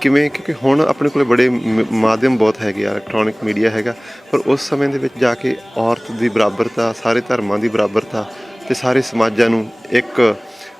ਕਿਵੇਂ, ਕਿਉਂਕਿ ਹੁਣ ਆਪਣੇ ਕੋਲ ਬੜੇ ਮਾਧਿਅਮ ਬਹੁਤ ਹੈਗੇ ਆ, ਇਲੈਕਟ੍ਰੋਨਿਕ ਮੀਡੀਆ ਹੈਗਾ, ਪਰ ਉਸ ਸਮੇਂ ਦੇ ਵਿੱਚ ਜਾ ਕੇ ਔਰਤ ਦੀ ਬਰਾਬਰਤਾ, ਸਾਰੇ ਧਰਮਾਂ ਦੀ ਬਰਾਬਰਤਾ ਤੇ ਸਾਰੇ ਸਮਾਜਾਂ ਨੂੰ ਇੱਕ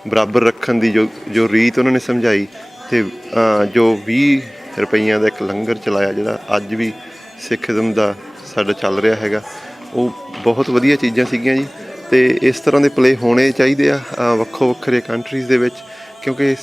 ਬਰਾਬਰ ਰੱਖਣ ਦੀ ਜੋ ਰੀਤ ਉਹਨਾਂ ਨੇ ਸਮਝਾਈ ਤੇ ਜੋ 20 ਰੁਪਈਆਂ ਦਾ ਇੱਕ ਲੰਗਰ ਚਲਾਇਆ ਜਿਹੜਾ ਅੱਜ ਵੀ ਸਿੱਖਜ਼ਮ ਦਾ ਸਾਡਾ ਚੱਲ ਰਿਹਾ ਹੈਗਾ, ਉਹ ਬਹੁਤ ਵਧੀਆ ਚੀਜ਼ਾਂ ਸੀਗੀਆਂ ਜੀ। ਤੇ ਇਸ ਤਰ੍ਹਾਂ ਦੇ ਪਲੇ ਹੋਣੇ ਚਾਹੀਦੇ ਆ ਵੱਖੋ ਵੱਖਰੇ ਕੰਟਰੀਜ਼ ਦੇ ਵਿੱਚ, ਕਿਉਂਕਿ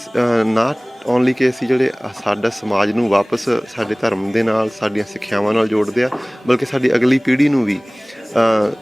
ਨਾਟ ਓਨਲੀ ਕਿ ਅਸੀਂ ਜਿਹੜੇ ਸਾਡਾ ਸਮਾਜ ਨੂੰ ਵਾਪਸ ਸਾਡੇ ਧਰਮ ਦੇ ਨਾਲ, ਸਾਡੀਆਂ ਸਿੱਖਿਆਵਾਂ ਨਾਲ ਜੋੜਦੇ ਆ, ਬਲਕਿ ਸਾਡੀ ਅਗਲੀ ਪੀੜ੍ਹੀ ਨੂੰ ਵੀ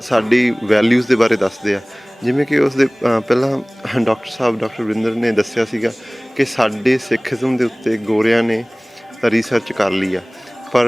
ਸਾਡੀ ਵੈਲਿਊਜ਼ ਦੇ ਬਾਰੇ ਦੱਸਦੇ ਆ। ਜਿਵੇਂ ਕਿ ਉਸ ਦੇ ਪਹਿਲਾਂ ਡਾਕਟਰ ਵਰਿੰਦਰ ਨੇ ਦੱਸਿਆ ਸੀਗਾ ਕਿ ਸਾਡੇ ਸਿੱਖਜ਼ਮ ਦੇ ਉੱਤੇ ਗੋਰਿਆਂ ਨੇ ਰਿਸਰਚ ਕਰ ਲਈ ਆ, ਪਰ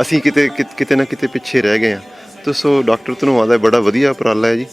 ਅਸੀਂ ਕਿਤੇ ਨਾ ਕਿਤੇ ਪਿੱਛੇ ਰਹਿ ਗਏ ਹਾਂ। ਸੋ ਡਾਕਟਰ ਧਨੋਆ ਦਾ ਬੜਾ ਵਧੀਆ ਉਪਰਾਲਾ ਹੈ ਜੀ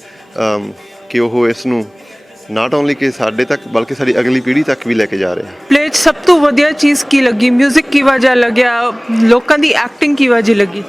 ਕਿ ਉਹ ਇਸ ਨੂੰ ਨਾਟ ਓਨਲੀ ਕਿ ਸਾਡੇ ਤੱਕ ਬਲਕਿ ਸਾਡੀ ਅਗਲੀ ਪੀੜ੍ਹੀ ਤੱਕ ਵੀ ਲੈ ਕੇ ਜਾ ਰਿਹਾ। ਪਲੇ 'ਚ ਸਭ ਤੋਂ ਵਧੀਆ ਚੀਜ਼ ਕੀ ਲੱਗੀ? ਮਿਊਜ਼ਿਕ ਕੀ ਵਜ੍ਹਾ ਲੱਗਿਆ? ਲੋਕਾਂ ਦੀ ਐਕਟਿੰਗ ਕੀ ਵਜ੍ਹਾ ਲੱਗੀ?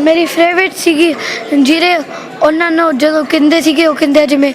ਮੇਰੀ ਫੇਵਰੇਟ ਸੀਗੀ ਜਿਹੜੇ ਉਹਨਾਂ ਨੂੰ ਜਦੋਂ ਕਹਿੰਦੇ ਸੀਗੇ, ਉਹ ਕਹਿੰਦੇ ਜਿਵੇਂ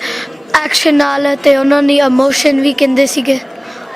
ਐਕਸ਼ਨ ਨਾਲ ਤੇ ਉਹਨਾਂ ਦੀ ਇਮੋਸ਼ਨ ਵੀ ਕਹਿੰਦੇ ਸੀਗੇ,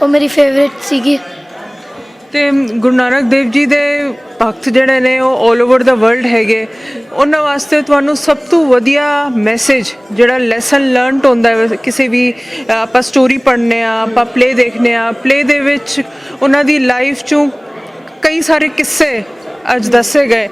ਉਹ ਮੇਰੀ ਫੇਵਰੇਟ ਸੀਗੀ। ਤੇ ਗੁਰੂ ਨਾਨਕ ਦੇਵ ਜੀ ਦੇ ਭਗਤ ਜਿਹੜੇ ਨੇ ਉਹ ਆਲ ਓਵਰ ਦਾ ਵਰਲਡ ਹੈਗੇ, ਉਹਨਾਂ ਵਾਸਤੇ ਤੁਹਾਨੂੰ ਸਭ ਤੋਂ ਵਧੀਆ ਮੈਸੇਜ ਜਿਹੜਾ ਲੈਸਨ ਲਰਨਡ ਹੁੰਦਾ ਹੈ ਕਿਸੇ ਵੀ, ਆਪਾਂ ਸਟੋਰੀ ਪੜ੍ਹਨੇ ਆ, ਆਪਾਂ ਪਲੇ ਦੇਖਦੇ ਆ, ਪਲੇ ਦੇ ਵਿੱਚ ਉਹਨਾਂ ਦੀ ਲਾਈਫ 'ਚੋਂ ਕਈ ਸਾਰੇ ਕਿੱਸੇ ਅੱਜ ਦੱਸੇ ਗਏ,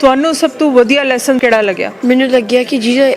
ਤੁਹਾਨੂੰ ਸਭ ਤੋਂ ਵਧੀਆ ਲੈਸਨ ਕਿਹੜਾ ਲੱਗਿਆ? ਮੈਨੂੰ ਲੱਗਿਆ ਕਿ ਜਿਹੜੇ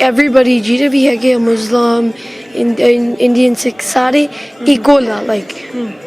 ਐਵਰੀਬਾਡੀ ਜਿਹੜੇ ਵੀ ਹੈਗੇ ਮੁਸਲਿਮ ਇੰਡੀਅਨ ਸਿੱਖ ਸਾਰੇ ਇਕੁਅਲ ਆ, ਲਾਈਕ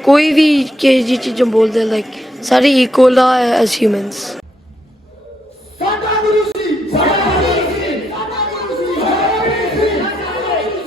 ਕੋਈ ਵੀ ਕਿਸੇ ਜੀ ਚੀਜ਼ਾਂ ਬੋਲਦੇ, ਲਾਈਕ ਸਾਰੇ ਇਕੁਅਲ ਆ ਐਜ਼ ਹਿਊਮਨਸ। ਸਾਡਾ ਗੁਰੂ ਸੀ, ਸਾਡਾ ਗੁਰੂ ਸੀ, ਸਾਡਾ ਗੁਰੂ ਸੀ, ਸਾਡਾ ਪੀਰ ਸੀ,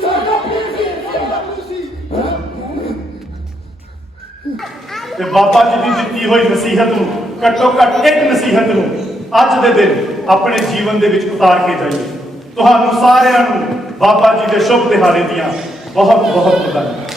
ਸਾਡਾ ਪੀਰ ਸੀ, ਸਾਡਾ ਗੁਰੂ ਸੀ। ਤੇ ਬਾਬਾ ਜੀ ਦੀ ਦਿੱਤੀ ਹੋਈ ਨਸੀਹਤ ਨੂੰ, ਘੱਟੋ ਘੱਟ ਇੱਕ ਨਸੀਹਤ ਨੂੰ ਅੱਜ ਦੇ ਦਿਨ ਆਪਣੇ ਜੀਵਨ ਦੇ ਵਿੱਚ ਉਤਾਰ ਕੇ ਜਾਈਏ। ਤੁਹਾਨੂੰ ਸਾਰਿਆਂ ਨੂੰ ਬਾਬਾ ਜੀ ਦੇ ਸ਼ੁਭ ਦਿਹਾੜੇ ਦੀਆਂ ਬਹੁਤ ਬਹੁਤ ਵਧਾਈਆਂ।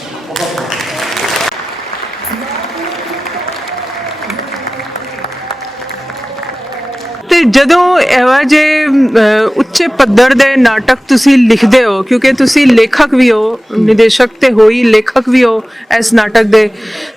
ਤੇ ਜਦੋਂ ਇਹੋ ਜਿਹੇ ਉੱਚੇ ਪੱਧਰ ਦੇ ਨਾਟਕ ਤੁਸੀਂ ਲਿਖਦੇ ਹੋ, ਕਿਉਂਕਿ ਤੁਸੀਂ ਲੇਖਕ ਵੀ ਹੋ, ਨਿਰਦੇਸ਼ਕ ਤੇ ਹੋਈ ਲੇਖਕ ਵੀ ਹੋ ਇਸ ਨਾਟਕ ਦੇ,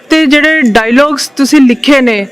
ਤੇ ਜਿਹੜੇ ਡਾਇਲੌਗਸ ਤੁਸੀਂ ਲਿਖੇ ਨੇ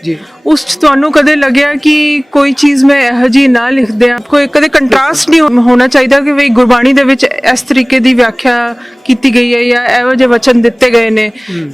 ਉਸ 'ਚ ਤੁਹਾਨੂੰ ਕਦੇ ਲੱਗਿਆ ਕਿ ਕੋਈ ਚੀਜ਼ ਮੈਂ ਇਹੋ ਜਿਹੀ ਨਾ ਲਿਖਦੇ ਆ? ਕੋਈ ਕਦੇ ਕੰਟਰਾਸਟ ਨਹੀਂ ਹੋਣਾ ਚਾਹੀਦਾ ਕਿ ਵੀ ਗੁਰਬਾਣੀ ਦੇ ਵਿੱਚ ਇਸ ਤਰੀਕੇ ਦੀ ਵਿਆਖਿਆ ਕੀਤੀ ਗਈ ਹੈ ਜਾਂ ਇਹੋ ਜਿਹੇ ਵਚਨ ਦਿੱਤੇ ਗਏ ਨੇ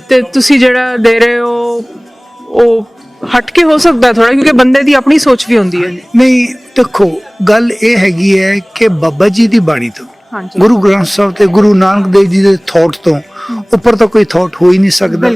ਤੇ ਤੁਸੀਂ ਜਿਹੜਾ ਦੇ ਰਹੇ ਹੋ ਉਹ ਹਟ ਕੇ ਹੋ ਸਕਦਾ ਥੋੜਾ, ਕਿਉਂਕਿ ਬੰਦੇ ਦੀ ਆਪਣੀ ਸੋਚ ਵੀ ਹੁੰਦੀ ਹੈ। ਨਹੀਂ ਦੇਖੋ, ਗੱਲ ਇਹ ਹੈਗੀ ਹੈ ਕਿ ਬਾਬਾ ਜੀ ਦੀ ਬਾਣੀ ਤੋਂ, ਗੁਰੂ ਗ੍ਰੰਥ ਸਾਹਿਬ ਤੇ ਗੁਰੂ ਨਾਨਕ ਦੇਵ ਜੀ ਦੇ ਥਾਟ ਤੋਂ ਉੱਪਰ ਤਾਂ ਕੋਈ ਥਾਟ ਹੋ ਹੀ ਨਹੀਂ ਸਕਦਾ।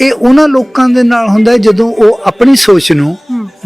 ਇਹ ਉਹਨਾਂ ਲੋਕਾਂ ਦੇ ਨਾਲ ਹੁੰਦਾ ਹੈ ਜਦੋਂ ਉਹ ਆਪਣੀ ਸੋਚ ਨੂੰ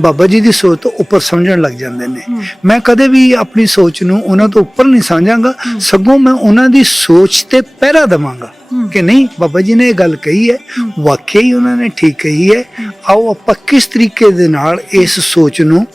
ਬਾਬਾ ਜੀ ਦੀ ਸੋਚ ਤੋਂ ਉੱਪਰ ਸਮਝਣ ਲੱਗ ਜਾਂਦੇ ਨੇ। ਮੈਂ ਕਦੇ ਵੀ ਆਪਣੀ ਸੋਚ ਨੂੰ ਉਹਨਾਂ ਤੋਂ ਉੱਪਰ ਨਹੀਂ ਸਮਝਾਂਗਾ, ਸਗੋਂ ਮੈਂ ਉਹਨਾਂ ਦੀ ਸੋਚ ਤੇ ਪਹਿਰਾ ਦੇਵਾਂਗਾ ਕਿ ਨਹੀਂ, ਬਾਬਾ ਜੀ ਨੇ ਇਹ ਗੱਲ ਕਹੀ ਹੈ, ਵਾਕਿਆ ਹੀ ਉਹਨਾਂ ਨੇ ਠੀਕ ਕਹੀ ਹੈ। ਆਓ ਆਪਾਂ ਕਿਸ ਤਰੀਕੇ ਦੇ ਨਾਲ ਇਸ ਸੋਚ ਨੂੰ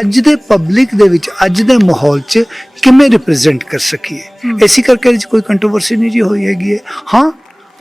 ਅੱਜ ਦੇ ਪਬਲਿਕ ਦੇ ਵਿੱਚ, ਅੱਜ ਦੇ ਮਾਹੌਲ 'ਚ ਕਿਵੇਂ ਰਿਪਰੈਜ਼ੈਂਟ ਕਰ ਸਕੀਏ। ਇਸੇ ਕਰਕੇ ਇਹਦੇ 'ਚ ਕੋਈ ਕੰਟਰੋਵਰਸੀ ਨਹੀਂ ਜੀ ਹੋਈ ਹੈਗੀ ਹੈ। ਹਾਂ,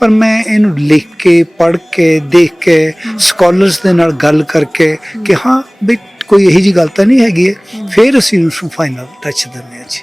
ਪਰ ਮੈਂ ਇਹਨੂੰ ਲਿਖ ਕੇ, ਪੜ੍ਹ ਕੇ, ਦੇਖ ਕੇ, ਸਕਾਲਰਸ ਦੇ ਨਾਲ ਗੱਲ ਕਰਕੇ ਕਿ ਹਾਂ ਵੀ ਕੋਈ ਇਹੋ ਜਿਹੀ ਗੱਲ ਤਾਂ ਨਹੀਂ ਹੈਗੀ ਹੈ, ਫਿਰ ਅਸੀਂ ਉਸਨੂੰ ਫਾਈਨਲ ਟੱਚ ਦਿੰਦੇ ਹਾਂ ਜੀ।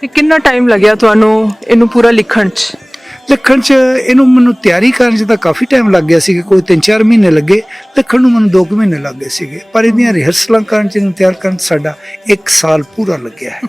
ਤੇ ਕਿੰਨਾ ਟਾਈਮ ਲੱਗਿਆ ਤੁਹਾਨੂੰ ਇਹਨੂੰ ਪੂਰਾ ਲਿਖਣ 'ਚ? ਇਹਨੂੰ ਮੈਨੂੰ ਤਿਆਰੀ ਕਰਨ 'ਚ ਤਾਂ ਕਾਫੀ ਟਾਈਮ ਲੱਗ ਗਿਆ ਸੀ, ਕੋਈ 3-4 ਮਹੀਨੇ ਲੱਗੇ। ਲਿਖਣ ਨੂੰ ਮੈਨੂੰ 2 ਮਹੀਨੇ ਲੱਗ ਗਏ ਸੀਗੇ, ਪਰ ਇਹਦੀਆਂ ਰਿਹਰਸਲਾਂ ਕਰਨ 'ਚ, ਇਹਨੂੰ ਤਿਆਰ ਕਰਨ 'ਚ ਸਾਡਾ 1 ਸਾਲ ਪੂਰਾ ਲੱਗਿਆ ਹੈ।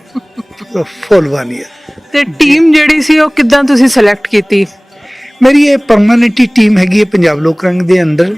ਫੁੱਲ 1 ਈਅਰ। ਤੇ ਟੀਮ ਜਿਹੜੀ ਸੀ ਉਹ ਕਿੱਦਾਂ ਤੁਸੀਂ ਸਿਲੈਕਟ ਕੀਤੀ? ਮੇਰੀ ਇਹ ਪਰਮਾਨੈਂਟ ਟੀਮ ਹੈਗੀ ਹੈ ਪੰਜਾਬ ਲੋਕ ਰੰਗ ਦੇ ਅੰਦਰ।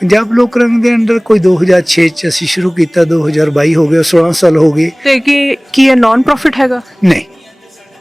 ਪੰਜਾਬ ਲੋਕ ਰੰਗ ਦੇ ਅੰਡਰ ਕੋਈ 2006 ਚ ਅਸੀਂ ਸ਼ੁਰੂ ਕੀਤਾ, 2022 ਹੋ ਗਏ, 16 ਸਾਲ ਹੋ ਗਏ। ਤੇ ਕੀ ਇਹ ਨਾਨ ਪ੍ਰੋਫਿਟ ਹੈਗਾ? ਨਹੀਂ,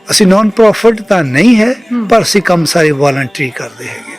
ਅਸੀਂ ਨਾਨ ਪ੍ਰੋਫਿਟ ਤਾਂ ਨਹੀਂ ਹੈ, ਪਰ ਅਸੀਂ ਕੰਮ ਸਾਰੇ ਵੋਲੰਟਰੀ ਕਰਦੇ ਹੈਗੇ।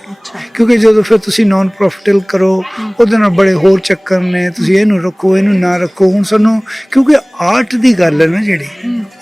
ਕਿਉਂਕਿ ਜਦੋਂ ਫਿਰ ਤੁਸੀਂ ਨਾਨ ਪ੍ਰੋਫਿਟਲ ਕਰੋ ਉਹਦੇ ਨਾਲ ਬੜੇ ਹੋਰ ਚੱਕਰ ਨੇ, ਤੁਸੀਂ ਇਹਨੂੰ ਰੱਖੋ ਇਹਨੂੰ ਨਾ ਰੱਖੋ। ਹੁਣ ਸਾਨੂੰ ਕਿਉਂਕਿ ਆਰਟ ਦੀ ਗੱਲ ਹੈ ਨਾ ਜਿਹੜੀ,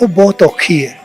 ਉਹ ਬਹੁਤ ਔਖੀ ਹੈ।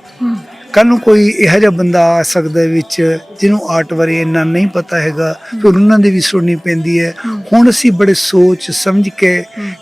ਕੱਲ੍ਹ ਨੂੰ ਕੋਈ ਇਹੋ ਜਿਹਾ ਬੰਦਾ ਆ ਸਕਦਾ ਵਿੱਚ ਜਿਹਨੂੰ ਆਰਟ ਬਾਰੇ ਇੰਨਾ ਨਹੀਂ ਪਤਾ ਹੈਗਾ, ਫਿਰ ਉਹਨਾਂ ਦੀ ਵੀ ਸੁਣਨੀ ਪੈਂਦੀ ਹੈ। ਹੁਣ ਅਸੀਂ ਬੜੇ ਸੋਚ ਸਮਝ ਕੇ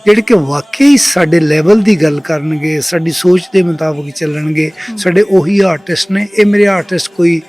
ਜਿਹੜੇ ਕਿ ਵਾਕਈ ਸਾਡੇ ਲੈਵਲ ਦੀ ਗੱਲ ਕਰਨਗੇ, ਸਾਡੀ ਸੋਚ ਦੇ ਮੁਤਾਬਕ ਚੱਲਣਗੇ, ਸਾਡੇ ਉਹੀ ਆਰਟਿਸਟ ਨੇ। ਇਹ ਮੇਰੇ ਆਰਟਿਸਟ ਕੋਈ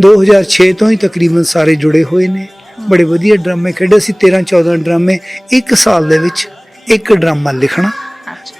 2006 ਤੋਂ ਹੀ ਤਕਰੀਬਨ ਸਾਰੇ ਜੁੜੇ ਹੋਏ ਨੇ। ਬੜੇ ਵਧੀਆ ਡਰਾਮੇ ਖੇਡੇ ਸੀ, 13-14 ਡਰਾਮੇ। ਇੱਕ ਸਾਲ ਦੇ ਵਿੱਚ ਇੱਕ ਡਰਾਮਾ ਲਿਖਣਾ,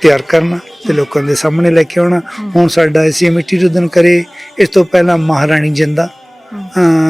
ਤਿਆਰ ਕਰਨਾ ਤੇ ਲੋਕਾਂ ਦੇ ਸਾਹਮਣੇ ਲੈ ਕੇ ਆਉਣਾ। ਹੁਣ ਸਾਡਾ ਅਸੀਂ ਮਿੱਟੀ ਰੁਦਨ ਕਰੇ, ਇਸ ਤੋਂ ਪਹਿਲਾਂ Maharani Jindan,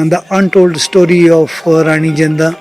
the untold story of Rani Jindan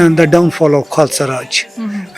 and the downfall of Khalsa Raj,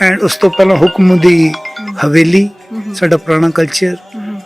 and ਉਸ ਤੋਂ ਪਹਿਲਾਂ ਹੁਕਮ ਦੀ ਹਵੇਲੀ, ਸਾਡਾ ਪੁਰਾਣਾ ਕਲਚਰ,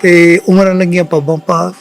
ਤੇ ਉਮਰਾਂ ਲੱਗੀਆਂ ਪੱਬਾਂ ਪਾਰ,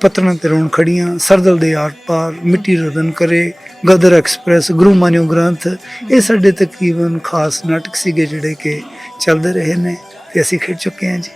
ਪਤਰਾਂ ਤੇ ਰੋਣ ਖੜੀਆਂ, ਸਰਦਲ ਦੇ ਆਰ ਪਾਰ, ਮਿੱਟੀ ਰੁਦਨ ਕਰੇ, ਗਦਰ ਐਕਸਪ੍ਰੈਸ, ਗੁਰੂ ਮਾਨਿਓ ਗ੍ਰੰਥ। ਇਹ ਸਾਡੇ ਤਕਰੀਬਨ ਖਾਸ ਨਾਟਕ ਸੀਗੇ ਜਿਹੜੇ ਕਿ ਚੱਲਦੇ ਰਹੇ ਨੇ ਤੇ ਅਸੀਂ ਖੇਡ ਚੁੱਕੇ ਹਾਂ ਜੀ।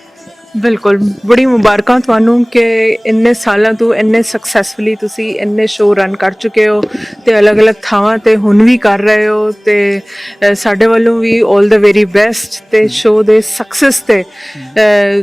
ਬਿਲਕੁਲ, ਬੜੀ ਮੁਬਾਰਕਾਂ ਤੁਹਾਨੂੰ ਕਿ ਇੰਨੇ ਸਾਲਾਂ ਤੋਂ ਇੰਨੇ ਸਕਸੈਸਫੁਲੀ ਤੁਸੀਂ ਇੰਨੇ ਸ਼ੋਅ ਰਨ ਕਰ ਚੁੱਕੇ ਹੋ ਤੇ ਅਲੱਗ-ਅਲੱਗ ਥਾਵਾਂ ਤੇ ਹੁਣ ਵੀ ਕਰ ਰਹੇ ਹੋ। ਤੇ ਸਾਡੇ ਵੱਲੋਂ ਵੀ 올 ਦਾ ਵੈਰੀ ਬੈਸਟ ਤੇ ਸ਼ੋਅ ਦੇ ਸਕਸੈਸ ਤੇ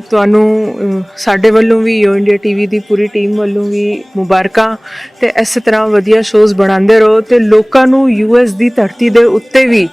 ਤੁਹਾਨੂੰ ਸਾਡੇ ਵੱਲੋਂ ਵੀ ਯੋ ਇੰਡੀਆ ਟੀਵੀ ਦੀ ਪੂਰੀ ਟੀਮ ਵੱਲੋਂ ਵੀ ਮੁਬਾਰਕਾਂ। ਤੇ ਇਸੇ ਤਰ੍ਹਾਂ ਵਧੀਆ ਸ਼ੋਅਜ਼ ਬਣਾਉਂਦੇ ਰਹੋ ਤੇ ਲੋਕਾਂ ਨੂੰ ਯੂਐਸ ਦੀ ਧਰਤੀ ਦੇ ਉੱਤੇ ਵੀ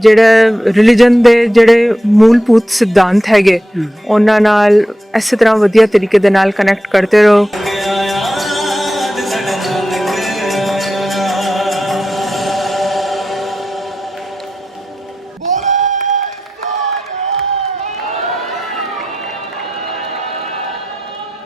ਜਿਹੜਾ ਰਿਲੀਜਨ ਦੇ ਜਿਹੜੇ ਮੂਲਭੂਤ ਸਿਧਾਂਤ ਹੈਗੇ ਉਹਨਾਂ ਨਾਲ ਇਸੇ ਤਰ੍ਹਾਂ ਵਧੀਆ ਤਰੀਕੇ ਦੇ ਨਾਲ ਕਨੈਕਟ ਕਰਦੇ ਰਹੋ।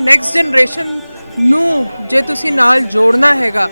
ਨੈਕਸਟ ਜਨਰੇਸ਼ਨ ਨੂੰ ਜੇ ਤੁਸੀਂ ਨਾਲ ਜੋੜਨਾ ਹੈਗਾ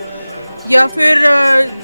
ਜਾਂ ਫਿਰ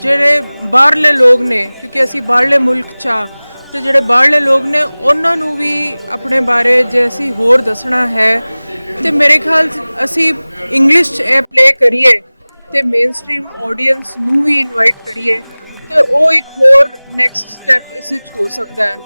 ਜਿਹੜੇ ਬਾਹਰਲੇ ਲੋਕ ਨੇ, ਕਿਉਂਕਿ ਅਸੀਂ ਬਾਹਰਲੇ ਮੁਲਕ 'ਚ ਆ ਤੇ ਜਿਹੜੇ ਬਾਹਰਲੇ ਲੋਕ ਨੇ ਉਹਨਾਂ ਨੂੰ ਵੀ ਆਪਣੇ ਬਾਰੇ ਜੇ ਅਸੀਂ ਹੋਰ ਦੱਸਣਾ ਹੈ ਤੇ ਮੇਰੇ ਖਿਆਲ ਅਸੀਂ ਇੰਗਲਿਸ਼ 'ਚ ਇਹ ਪਲੇ ਕਰੀਏ ਤੇ ਮੇਨ ਸਟ੍ਰੀਮ ਆਡੀਅנס ਨੂੰ ਵੀ ਇਨਵਾਈਟ ਕਰੀਏ ਤੇ ਉਹ ਇੱਕ ਹੋਰ ਨੈਕਸਟ ਸਟੈਪ ਇਸ ਵਿੱਚ ਹੋ ਸਕਦਾ ਹੈ।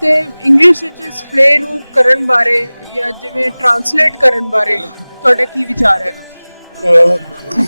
ਤੇ ਇੰਗਲਿਸ਼ ਵਿੱਚ ਇਸ ਪਲੇ ਨੂੰ ਕਰਨ ਬਾਰੇ ਜਾਂ ਜਿਵੇਂ ਟਰਾਂਸਲੇਟ ਕਰਨ ਬਾਰੇ ਤੁਹਾਡਾ ਕੀ ਵਿਚਾਰ ਹੈਗਾ?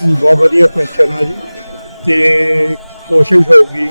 ਬਹੁਤ ਵਧੀਆ ਕੁਐਸਚਨ ਹੈ ਜੀ, ਤੇ ਕੋਸ਼ਿਸ਼ ਹੋਊਗੀ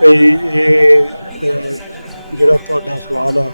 ਕਿ ਇਹ ਜਿਹੜਾ ਤੁਹਾਡਾ ਸਵਾਲ ਆ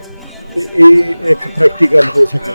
ਤੇ ਇਹ ਇੱਕ ਪ੍ਰੈਕਟੀਕਲ ਹੋ ਸਕੇ।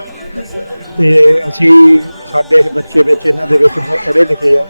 ਤੇ ਅਸੀਂ ਸਾਡੇ ਬੱਚੇ ਵਿੱਚ ਇਹਨਾਂ ਦੇ ਵਿੱਚ ਬਹੁਤ ਪੜ੍ਹੇ ਲਿਖੇ ਆ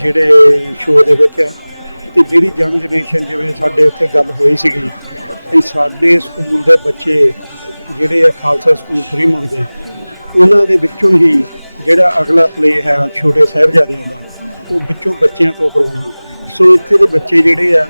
ਜਿਹੜੇ ਸ਼ੋਅ ਦੇ ਵਿੱਚ ਆ, ਤੇ ਜਿਹੜੀ ਯੰਗ ਜਨਰੇਸ਼ਨ ਜਿਵੇਂ ਸਾਡੇ ਉੱਥੇ ਗੱਲ ਹੋਈ ਸੀਗੀ ਕਿ ਸਾਡੇ ਸਕੂਲ ਦੇ ਬੱਚੇ ਜਿਹੜੇ ਆ ਖਾਲਸਾ ਸਕੂਲ ਫਰੀਮੌਂਟ ਦੇ, ਉਹਨਾਂ ਦੇ ਵਿੱਚੋਂ ਹੀ ਜਿਹੜਾ ਅਗਲਾ ਪਲੇ ਹੈ ਛੋਟੇ ਸਾਹਿਬਜ਼ਾਦਿਆਂ ਦਾ, ਉਹ ਵਿੱਚੋਂ ਬੱਚਿਆਂ ਤੋਂ ਕਰਵਾਉਣਾ। ਸੋ ਇੱਥੇ ਦੇ ਬੱਚੇ ਜਿਹੜੇ ਆ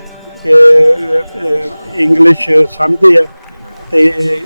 ਇੰਗਲਿਸ਼ ਸਮਝਦੇ ਆ ਤੇ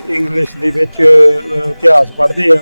ਇੰਗਲਿਸ਼ ਦੇ ਵਿੱਚ ਇਤਿਹਾਸ ਪੜ੍ਹਦੇ ਆ।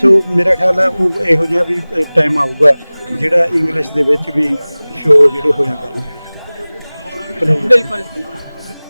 ਸੋ ਮੇਰਾ ਖਿਆਲ ਹੈ ਉਹ ਇਹੋ ਜਿਹਾ ਵੀ ਟਾਈਮ ਆਊਗਾ ਜਿਹੜਾ ਇੰਗਲਿਸ਼ ਦੇ ਵਿੱਚ ਵੀ ਸ਼ੋਅ ਜਿਹੜੇ ਹੋਇਆ ਕਰਨਗੇ। ਬਿਲਕੁਲ,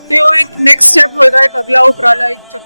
ਤੇ ਉਹ ਇੱਕ ਨੈਕਸਟ ਸਟੈਪ ਹੋਏਗਾ, ਇੱਕ ਅਗਲਾ ਉਪਰਾਲਾ ਇੱਕ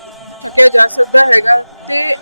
ਚੱਕਿਆ ਜਾ ਸਕਦਾ ਹੈਗਾ। ਤੇ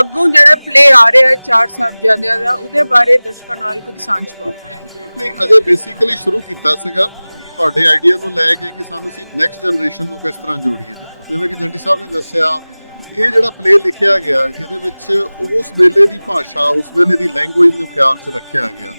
ਅੱਗੋਂ ਜਿਹੜਾ ਪਲੇ ਆ ਰਿਹਾ ਹੈ 4 ਸਾਹਿਬਜ਼ਾਦਿਆਂ ਦਾ, ਉਹਦੇ ਬਾਰੇ ਦਰਸ਼ਕਾਂ ਨਾਲ ਕੁਝ ਸਾਂਝ ਪਾਓ। ਨਹੀਂ, ਅਜੇ ਬੇਸਿਕਲੀ ਸ਼ੁਰੂ ਕੀਤਾ ਸੀਗਾ ਤੁਹਾਡੇ ਆਈਡੀਆ ਨੂੰ ਲੈ ਕੇ ਕਿ ਸਾਨੂੰ ਅਸੀਂ ਨੈਕਸਟ ਜਨਰੇਸ਼ਨ ਨੂੰ ਕਿਸ ਤਰ੍ਹਾਂ ਜੋੜੀਏ। ਜਿਵੇਂ ਕਿ ਜੰਡੀ ਸਾਹਿਬ ਨੇ ਦੱਸਿਆ, ਇਹ ਜਿਹੜਾ ਪਲੇ ਲਿਖਿਆ ਗਿਆ ਇਹਦੇ ਵਿੱਚ ਉਸ ਵੇਲੇ ਦੀ ਭਾਸ਼ਾ, ਉਸ ਵੇਲੇ ਦੀ ਲੈਂਗੁਏਜ ਨੂੰ ਖਿਆਲ 'ਚ ਰੱਖਿਆ ਗਿਆ।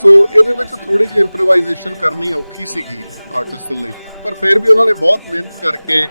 ਸੋ ਇਹਦੇ ਵਿੱਚ ਥੋੜੀ ਜਿਹੀ ਇੰਪਰੋਵਾਈਜ਼ੇਸ਼ਨ ਕਰਨੀ ਔਖੀ ਸੀਗੀ ਆਰਟਿਸਟ ਲਈ, ਪਰ ਫਿਰ ਵੀ ਉਹਨਾਂ ਨੇ ਬਹੁਤ ਮਿਹਨਤ ਕਰਕੇ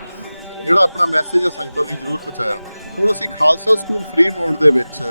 ਜਿਹੜਾ ਆਪਣਾ ਮੈਸੇਜ ਹੈ ਸੰਗਤਾਂ ਲਈ ਜ਼ਰੂਰ ਪਹੁੰਚਾਇਆ। ਹੁਣ ਅਸੀਂ ਖਾਲਸਾ ਸਕੂਲ ਫਰੀਮੌਂਟ ਦੇ ਵਿੱਚ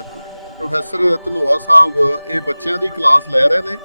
ਪ੍ਰੋਫੈਸਰ ਧਨੋਆ ਸਾਹਿਬ ਇਹ ਬੱਚਿਆਂ ਦੀ ਕਲਾਸ ਲੈ ਰਹੇ ਨੇ।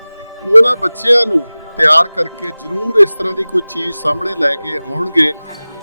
ਉਹਨਾਂ ਬੱਚਿਆਂ ਨੂੰ ਤਿਆਰ ਕਰਕੇ ਜ਼ਰੂਰ ਇਸ ਤਰ੍ਹਾਂ ਦੀ ਕੋਈ ਚੀਜ਼ ਸਾਹਮਣੇ ਲੈ ਕੇ ਆਉਣਗੇ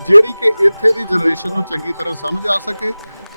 ਜਿਹੜੀ ਕਿ ਇੱਥੇ ਦੀ ਜਨਰੇਸ਼ਨ ਨੂੰ ਚੰਗੀ ਤਰ੍ਹਾਂ ਸਮਝ ਆ ਸਕੇ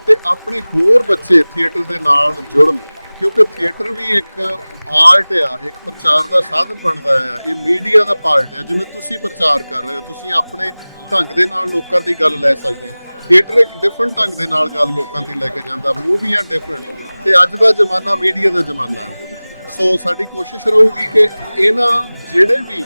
ਤੇ ਆਪਣੇ ਹੋਰ ਬੱਚੇ ਥੀਏਟਰ ਦੇ ਨਾਲ ਜੁੜਨ, ਕਿਉਂਕਿ ਥੀਏਟਰ ਵੀ ਇੱਕ ਆਰਟ ਆ, ਇੱਕ ਪ੍ਰਚਾਰ ਦਾ ਸਾਧਨ ਬਣਦਾ ਆ, ਇਹ ਮੀਡੀਆ ਦਾ ਪਾਰਟ ਆ। ਜਿਵੇਂ ਤੁਸੀਂ ਪ੍ਰਚਾਰ ਕਰ ਰਹੇ ਹੋ, ਤੁਸੀਂ ਆਪਣੇ ਢੰਗ ਦੇ ਨਾਲ ਲੋਕਾਂ ਦੀ ਗੱਲ ਲੈ ਸਕਦੇ। ਥੀਏਟਰ ਇੱਕ ਡਿਫਰੈਂਟ ਢੰਗ ਦੇ ਨਾਲ ਗੱਲ ਲੋਕਾਂ ਦੀ ਲੈ ਕੇ ਜਾਂਦਾ, ਮੂਵੀਆਂ ਡਿਫਰੈਂਟ, ਤੇ ਅੱਜ ਦਾ ਜ਼ਮਾਨਾ ਮੀਡੀਆ ਦਾ ਜ਼ਮਾਨਾ ਹੈ। ਸੋ ਸਾਡੀ ਕੋਸ਼ਿਸ਼ ਰਹੂਗੀ ਕਿ ਇਹਨਾਂ ਜਿਹੜੇ ਵੀ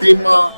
ਟੀਮਾਂ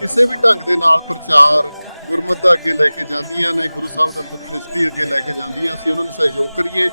ਕਿਸੇ ਵੀ ਢੰਗ ਦੇ ਨਾਲ ਪ੍ਰਚਾਰ ਗੁਰਮਤਿ ਦਾ ਅੱਗੇ ਲੈ ਕੇ ਜਾਂਦੀਆਂ ਨੇ, ਗੁਰੂ ਸਾਹਿਬ ਦਾ ਹਿਸਟਰੀ ਅੱਗੇ ਲੈ ਕੇ ਜਾਂਦੀਆਂ, ਅਸੀਂ ਉਹਨਾਂ ਨੂੰ ਸਹਿਯੋਗ ਕਰੀਏ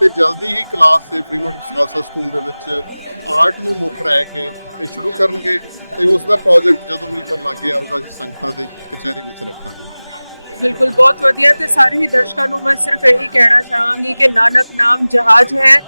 ਤੇ ਜਲਦੀ ਹੀ ਕਲਾਸ ਤੇ ਫਰੀਮੌਂਟ ਖਾਲਸਾ ਸਕੂਲ ਦੇ ਵਿੱਚ ਆਰਟ ਨੂੰ ਮੁੱਖ ਰਹਿ ਕੇ ਇਹ ਸ਼ੁਰੂ ਕਰਨਗੇ ਤੇ ਉਸ ਦਾ ਪ੍ਰੋਜੈਕਟ ਜਦੋਂ ਵੀ ਪਰ ਲੱਗੇ ਆਊਗਾ ਅਸੀਂ ਸੰਗਤਾਂ ਦੇ ਕਚਹਿਰੀ ਵਿੱਚ ਰੱਖਾਂਗੇ। ਬਿਲਕੁਲ ਬਹੁਤ ਵਧੀਆ। ਤੇ ਸਾਰੇ ਹੀ ਦਰਸ਼ਕਾਂ ਨੂੰ ਮੈਂ ਸਿਰਫ ਇਹੀ ਕਹਿਣਾ ਚਾਹਾਂਗੀ ਕਿ ਨਾਨਕ ਨਾਮ ਜਹਾਜ਼ ਹੈ,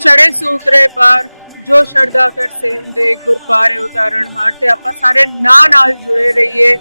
ਚੜੇ ਸੂਤਰੇ ਪਾਰ, ਜੋ ਸ਼ਰਧਾ ਕਰ ਸੇਮ ਦੇ ਗੁਰ ਪਾਰੇ ਉਤਾਰਨ ਹਾਰ। ਤੇ ਆਪਾਂ ਸਾਰੇ ਨਾਲ ਜੁੜੇ ਰਹੀਏ।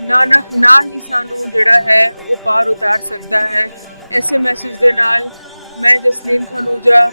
ਨਾਨਕ ਨਾ ਹੀ ਸਾਨੂੰ ਜਿਹੜਾ ਹੈ ਉਹ ਪਾਰ ਉਤਾਰ ਸਕਦਾ ਹੈ। ਐਸੇ ਮੈਸੇਜ ਦੇ ਨਾਲ ਮੈਂ ਜਸਲੀਨ ਖਨੂਜਾ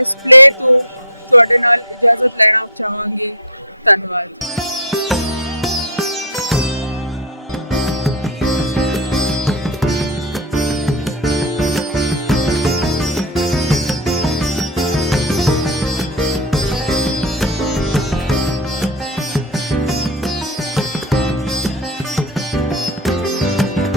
ਇਸ ਪਲੇ ਤੋਂ ਤੁਹਾਡੇ ਨਾਲ ਇਜਾਜ਼ਤ ਲੈਣਾ ਚਾਹਾਂਗੀ। ਧੰਨਵਾਦ।